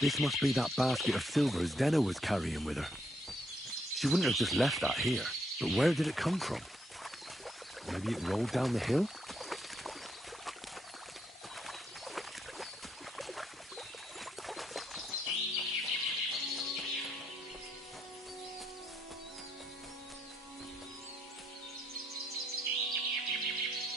This must be that basket of silver Zdena was carrying with her. She wouldn't have just left that here. But where did it come from? Maybe it rolled down the hill?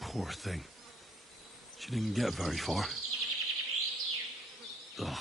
Poor thing. She didn't get very far. Ugh,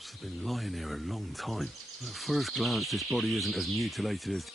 she's been lying here a long time. At first glance, this body isn't as mutilated as...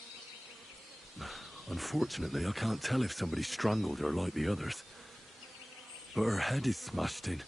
Unfortunately, I can't tell if somebody strangled her like the others. But her head is smashed in.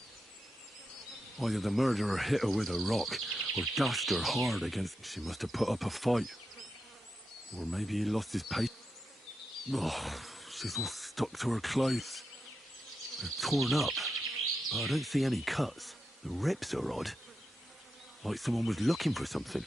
Either the murderer hit her with a rock, or dashed her hard against... She must have put up a fight. Or maybe he lost his patience. Oh, she's all stuck to her clothes. They're torn up, but I don't see any cuts. The rips are odd. Like someone was looking for something.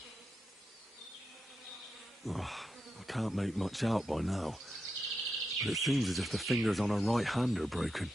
Oh, I can't make much out by now. But it seems as if the fingers on her right hand are broken.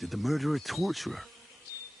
Did the murderer torture her?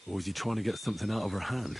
Or was he trying to get something out of her hand?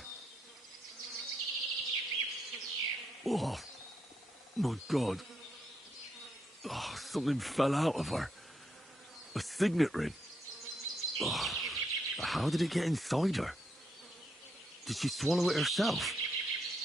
Oh, my God. Oh, something fell out of her. A signet ring. Oh, how did it get inside her? Did she swallow it herself?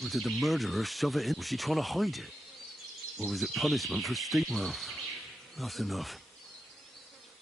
Or did the murderer shove it in? Was she trying to hide it? Or was it punishment for stealing? Well, that's enough.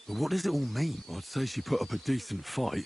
But what does it all mean? I'd say she put up a decent fight,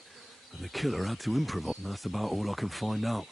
and the killer had to improvise. And that's about all I can find out.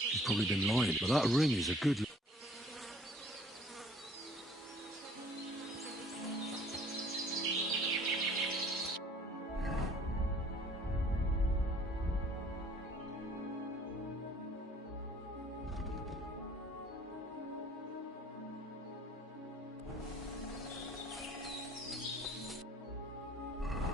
She's probably been lying, but that ring is a good...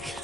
Quick!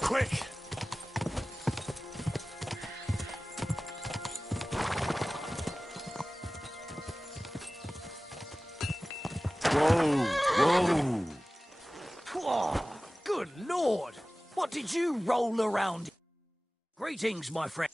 Quick! Whoa, whoa. Whoa, good lord! What did you roll around? Greetings, my friend.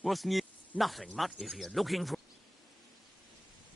What's new? Nothing much. If you're looking for...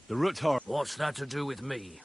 The Ruthard. What's that to do with me?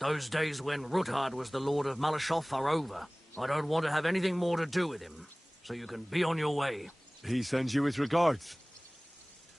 Those days when Ruthard was the Lord of Malashoff are over. I don't want to have anything more to do with him, so you can be on your way. He sends you his regards.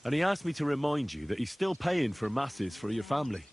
And he asked me to remind you that he's still paying for masses for your family,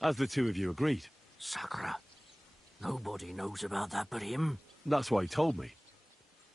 as the two of you agreed. Sakura. Nobody knows about that but him. That's why he told me.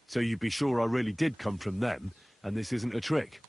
So you'd be sure I really did come from them, and this isn't a trick.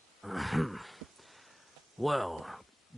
Well,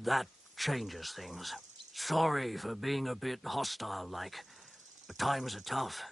that changes things. Sorry for being a bit hostile-like, but times are tough.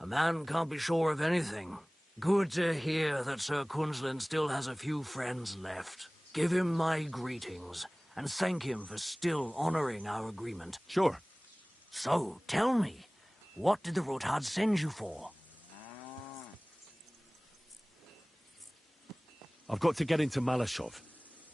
A man can't be sure of anything. Good to hear that Sir Kunzlin still has a few friends left. Give him my greetings, and thank him for still honoring our agreement. Sure. So, tell me, what did the Ruthard send you for? I've got to get into Malashov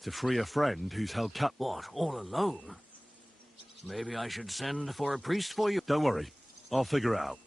to free a friend who's held cap... What, all alone? Maybe I should send for a priest for you? Don't worry, I'll figure it out.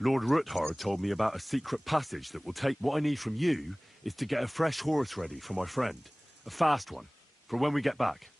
Lord Ruthard told me about a secret passage that will take... What I need from you is to get a fresh horse ready for my friend. A fast one, for when we get back.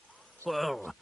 Well,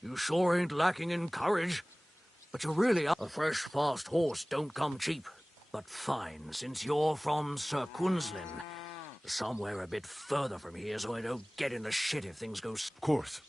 you sure ain't lacking in courage. But you really are. A fresh, fast horse don't come cheap. But fine, since you're from Sir Kunzlin, somewhere a bit further from here so I don't get in the shit if things go... Of course.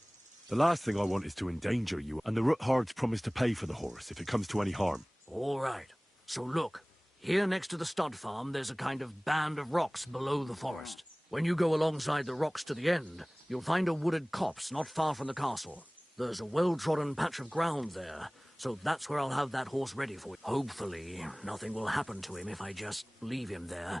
The last thing I want is to endanger you, and the Ruthards promise to pay for the horse if it comes to any harm. All right. So look, here next to the stud farm, there's a kind of band of rocks below the forest. When you go alongside the rocks to the end, you'll find a wooded copse not far from the castle. There's a well-trodden patch of ground there, so that's where I'll have that horse ready for you. Hopefully, nothing will happen to him if I just leave him there.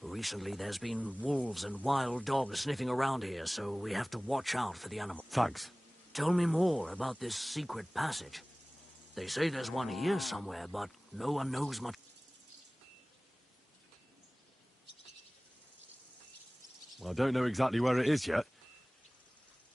Recently, there's been wolves and wild dogs sniffing around here, so we have to watch out for the animal. Thanks. Tell me more about this secret passage. They say there's one here somewhere, but no one knows much. I don't know exactly where it is yet.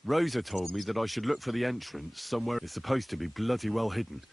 Rosa told me that I should look for the entrance somewhere it's supposed to be bloody well hidden.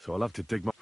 So I'll have to dig my...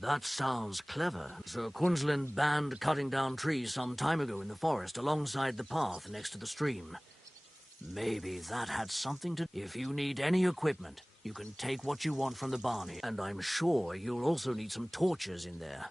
That sounds clever. Sir Kunzlin banned cutting down trees some time ago in the forest alongside the path next to the stream. Maybe that had something to... If you need any equipment, you can take what you want from the barn here. And I'm sure you'll also need some torches in there.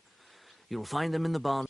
You'll find them in the barn.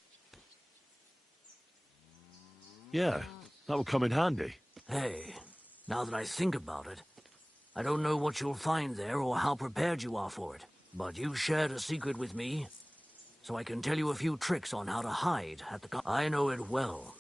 Yeah, that will come in handy. Hey, now that I think about it, I don't know what you'll find there or how prepared you are for it. But you shared a secret with me, so I can tell you a few tricks on how to hide at the... I know it well,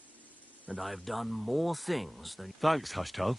and I've done more things than... Thanks, Hashtal.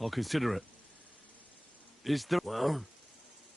I'll consider it. Is there... Well,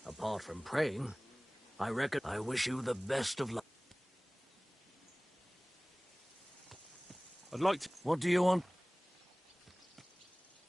apart from praying, I reckon I wish you the best of luck. I'd like to... What do you want?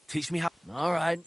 Teach me how... All right.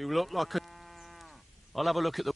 You look like a... I'll have a look at the...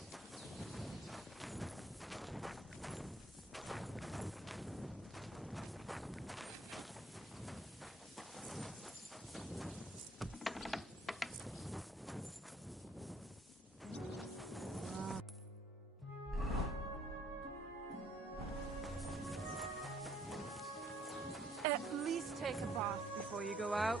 At least take a bath before you go out.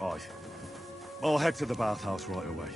Aye. I'll head to the bathhouse right away.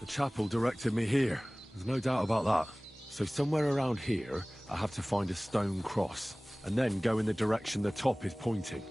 The chapel directed me here. There's no doubt about that. So somewhere around here, I have to find a stone cross, and then go in the direction the top is pointing.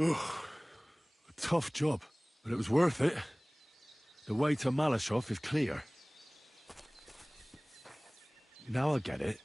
Ugh. A tough job, but it was worth it. The way to Malashov is clear. Now I get it.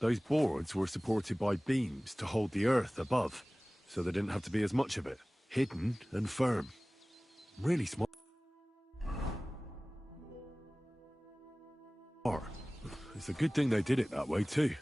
Those boards were supported by beams to hold the earth above, so there didn't have to be as much of it. Hidden and firm. Really smart. It's a good thing they did it that way too,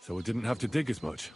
so I didn't have to dig as much.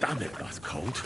Damn it, that's cold.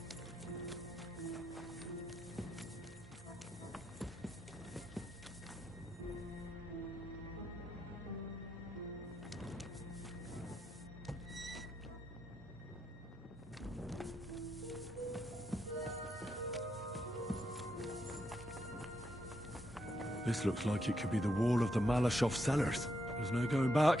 This looks like it could be the wall of the Malashov cellars. There's no going back.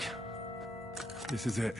This is it.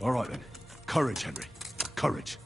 All right then. Courage, Henry. Courage.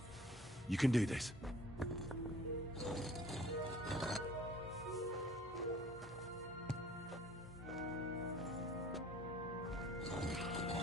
You can do this.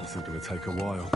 This is going to take a while.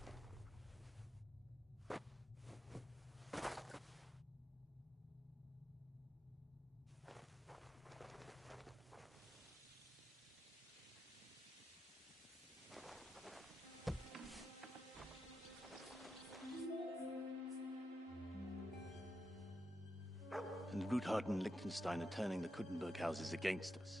And Ruthard and Liechtenstein are turning the Kuttenberg houses against us.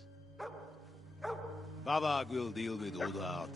Babak will deal with Ruthard.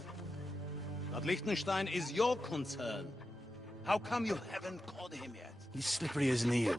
But Liechtenstein is your concern. How come you haven't caught him yet? He's slippery as an eel.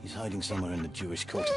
He's hiding somewhere in the Jewish quarter.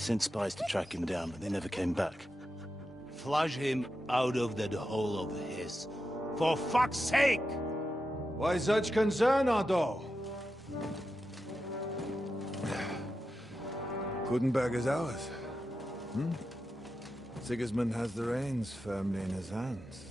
sent spies to track him down, but they never came back. Flush him out of that hole of his. For fuck's sake! Why such concern, Otto? Gutenberg is ours. Sigismund has the reins firmly in his hands.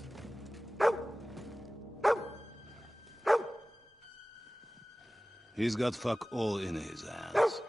He's got fuck all in his hands.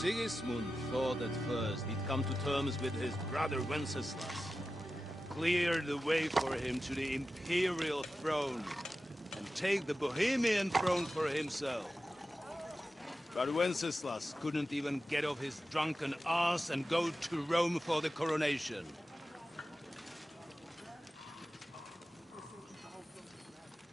Sigismund thought at first he'd come to terms with his brother Wenceslas, clear the way for him to the imperial throne, and take the Bohemian throne for himself. But Wenceslas couldn't even get off his drunken ass and go to Rome for the coronation.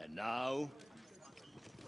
And now,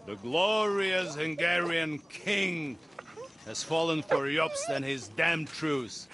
the glorious Hungarian king has fallen for Jobst and his damn truce.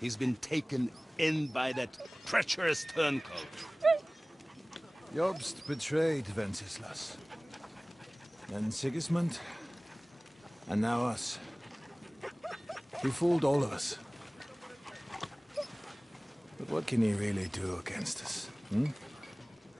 He's been taken in by that treacherous turncoat. Jobst betrayed Wenceslas. Then Sigismund. And now us. He fooled all of us. But what can he really do against us,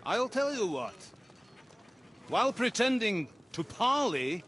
I'll tell you what. While pretending to parley,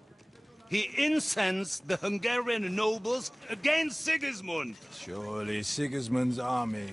he incensed the Hungarian nobles against Sigismund. Surely Sigismund's army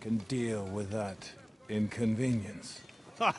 can deal with that inconvenience. Ha!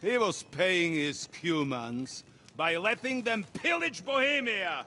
He was paying his Cumans by letting them pillage Bohemia.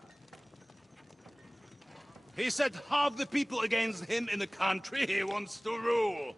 He set half the people against him in the country he wants to rule.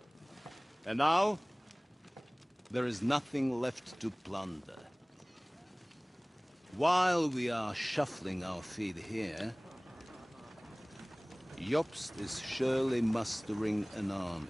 And now, there is nothing left to plunder. While we are shuffling our feet here, Jobst is surely mustering an army.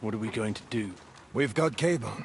What are we going to do? We've got Cabon.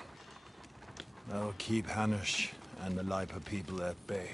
That'll keep Hanush and the Lipa people at bay.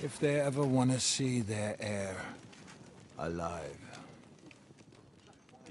If they ever want to see their heir alive.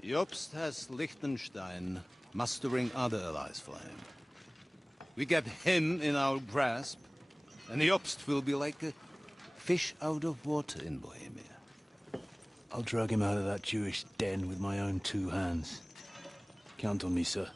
Jobst has Liechtenstein mustering other allies for him. We get him in our grasp, and Jobst will be like a fish out of water in Bohemia. I'll drag him out of that Jewish den with my own 2 hands. Count on me, sir.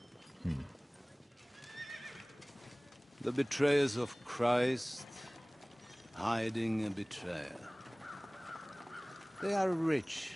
The betrayers of Christ, hiding a betrayer. They are rich.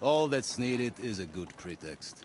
All that's needed is a good pretext.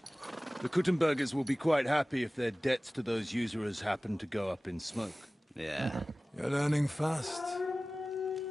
The Kuttenbergers will be quite happy if their debts to those usurers happen to go up in smoke. Yeah. You're learning fast,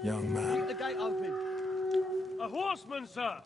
young man. Keep the gate open. A horseman, sir!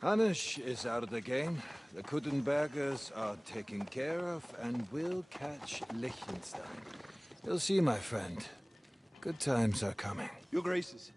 Hanush is out of the game. The Kuttenbergers are taken care of, and we'll catch Liechtenstein. You'll see, my friend. Good times are coming. Your Graces,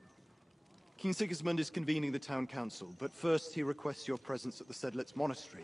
King Sigismund is convening the town council, but first he requests your presence at the Sedlitz monastery,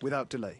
without delay.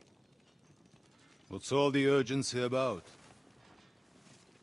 What's all the urgency about?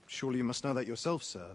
Surely you must know that yourself, sir.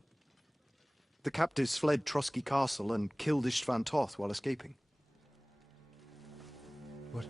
The captives fled Trotsky Castle and killed Istvan Toth while escaping. What?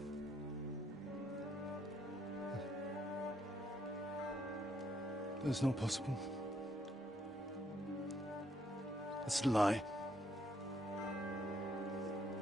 That's not possible. That's a lie.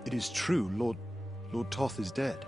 It is true, Lord Toth is dead.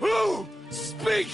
Who? Speak!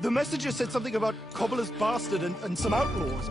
The messenger said something about Cobbler's bastard and some outlaws.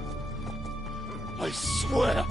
I swear,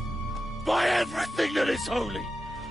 by everything that is holy,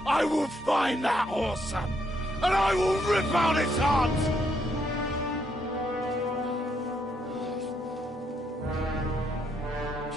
I will find that whoreson, and I will rip out its heart!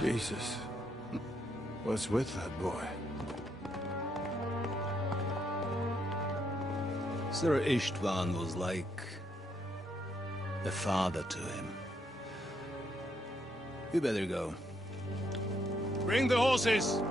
Jesus. What's with that boy? Sir Istvan was like a father to him. You better go. Bring the horses!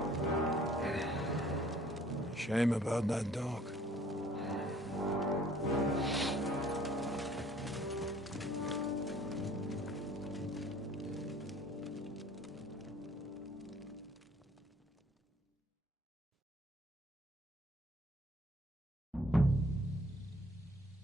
Shame about that dog.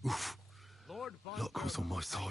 Oof. Luck was on my side.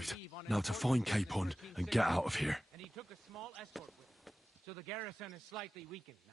Now to find Capon and get out of here. And he took a small escort with him, so the garrison is slightly weakened now.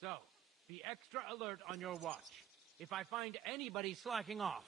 So, be extra alert on your watch. If I find anybody slacking off,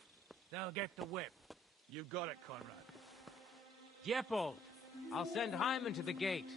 they'll get the whip. You got it, Conrad. Diepold, I'll send Hyman to the gate.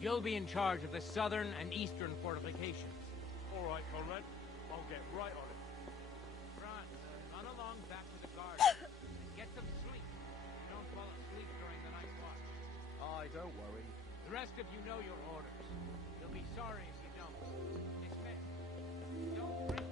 You'll be in charge of the southern and eastern fortifications. All right, Conrad. I'll get right on it. Franz, run along back to the garden and get some sleep. You don't fall asleep during the night watch. Aye, don't worry. The rest of you know your orders. You'll be sorry if you don't. Dismissed. Don't drink.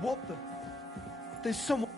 What the? There's someone.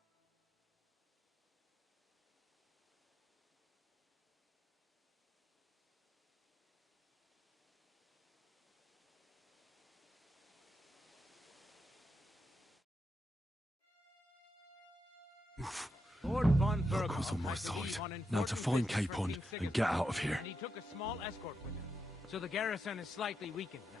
Lord von Luck Burghoff was on my had to leave side. on Now to important find business Capon for King and get Sigismund, out of here. And he took a small escort with him. So the garrison is slightly weakened now.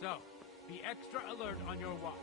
So, be extra alert on your watch.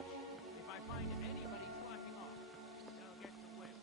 If I find anybody slacking off, they'll get the whip.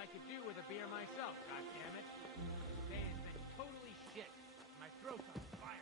I could do with a beer myself, goddammit. Today has been totally shit. My throat's on fire.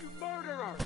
You murderer!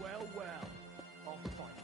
Well, well. I'll fight.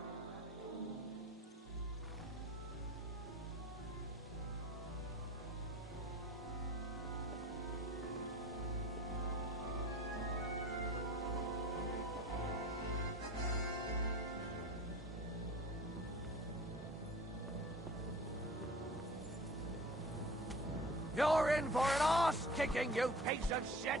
You're in for an arse-kicking, you piece of shit!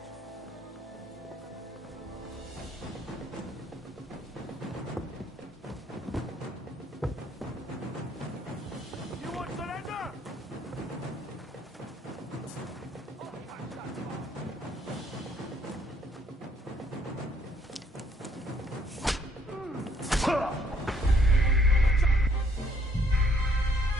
You want surrender?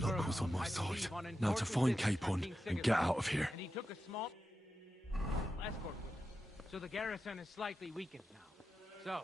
Luck was on my side. Now to find Capon and get out of here. And he took a small escort with him. So the garrison is slightly weakened now. So,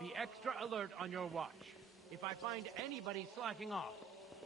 be extra alert on your watch. If I find anybody slacking off,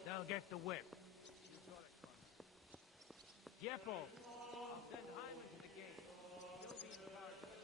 they'll get the whip. Yepo, I'll send Hyman to the gate. He'll be in charge of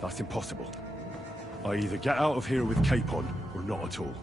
That's impossible. I either get out of here with cape on, or not at all.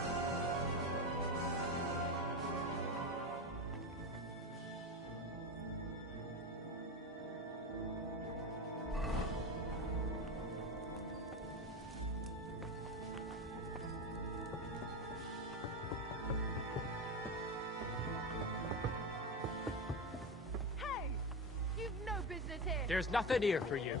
There's nothing here for you.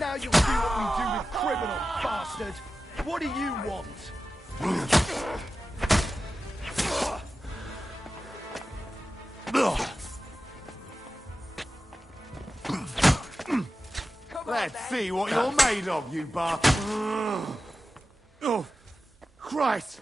Now you'll see what we do with criminals, bastard! What do you want? Let's see what you're made of, you bastard. Oh, Christ!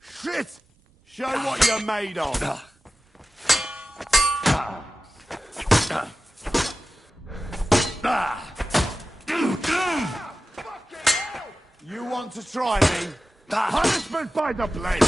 Shit! Show what you're made of. You want to try me? Punishment by the blade.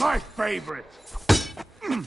My favorite. Come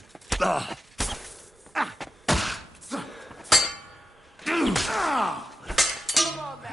on,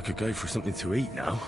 I could go for something to eat now.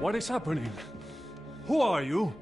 What is happening? Who are you?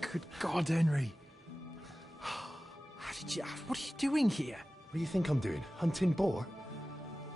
Good God, Henry. How did you... What are you doing here? What do you think I'm doing? Hunting boar?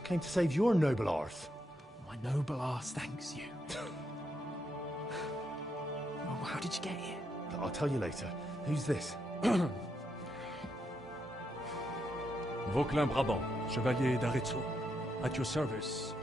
Came to save your noble arse. My noble arse thanks you. Well, how did you get here? I'll tell you later. Who's this? Vauquelin Brabant, Chevalier d'Aretzo. At your service.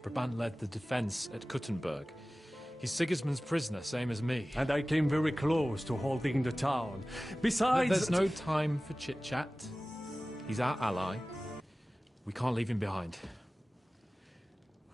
Brabant led the defense at Kuttenberg. He's Sigismund's prisoner, same as me. And I came very close to holding the town. Besides... There's no time for chit-chat. He's our ally. We can't leave him behind.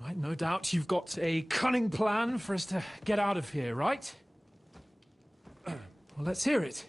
Right, no doubt you've got a cunning plan for us to get out of here, right? Well, let's hear it.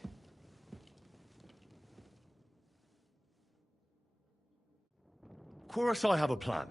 Of course I have a plan.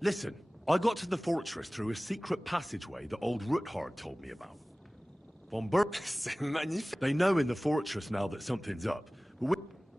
Listen, I got to the fortress through a secret passageway that old Ruthard told me about. Von Berg... C'est magnifique. They know in the fortress now that something's up. But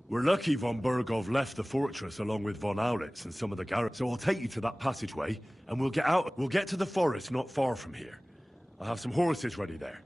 we're lucky von Bergov left the fortress along with von Aulitz and some of the garrison. So I'll take you to that passageway, and we'll get out. We'll get to the forest not far from here. I'll have some horses ready there.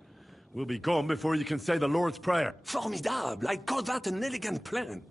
We'll be gone before you can say the Lord's Prayer. Formidable! I call that an elegant plan.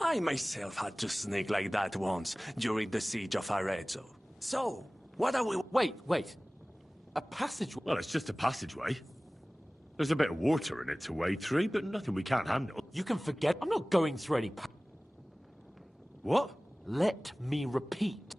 I myself had to sneak like that once during the siege of Arezzo. So, what are we... Wait. A passageway? Well, it's just a passageway. There's a bit of water in it to wade through, but nothing we can't handle. You can forget. I'm not going through any. What? Let me repeat.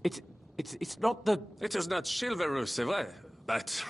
It's not the. It is not chivalrous, c'est vrai, but.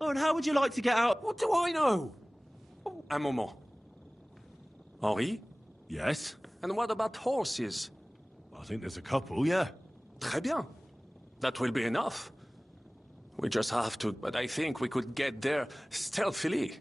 Oh, and how would you like to get out? What do I know? Un moment. Henri? Yes? And what about horses? I think there's a couple, yeah. Très bien. That will be enough. We just have to, but I think we could get there stealthily.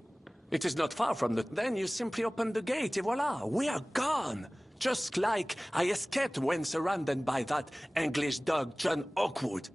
It is not far from the... Then you simply open the gate, et voila, we are gone. Just like I escaped when surrounded by that English dog John Oakwood.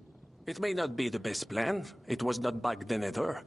It may not be the best plan. It was not back then either.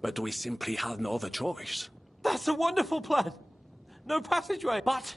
But we simply had no other choice. That's a wonderful plan. No passageway, but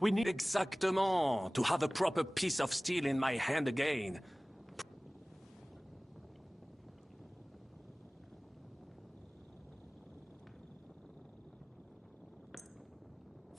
we need... Exactement. To have a proper piece of steel in my hand again.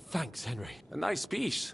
Thanks, Henry. A nice piece.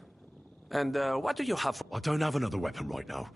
And what do you have? I don't have another weapon right now.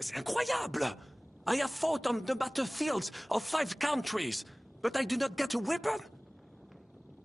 C'est incroyable! I have fought on the battlefields of 5 countries, but I do not get a weapon.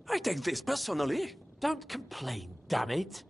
I take this personally. Don't complain, damn it.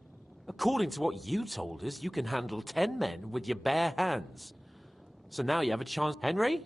According to what you told us, you can handle 10 men with your bare hands. So now you have a chance. Henry?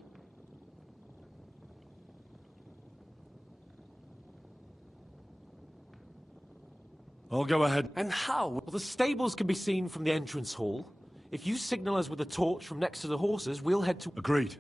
I'll go ahead. And how? Well, the stables can be seen from the entrance hall. If you signal us with a torch from next to the horses, we'll head to... Agreed.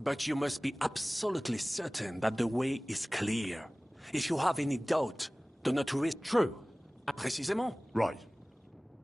But you must be absolutely certain that the way is clear. If you have any doubt, do not risk... True. Précisément. Right.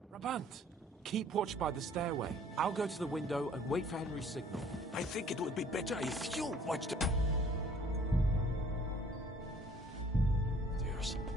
Brabant, keep watch by the stairway. I'll go to the window and wait for Henry's signal. I think it would be better if you watched the...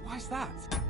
Why's that?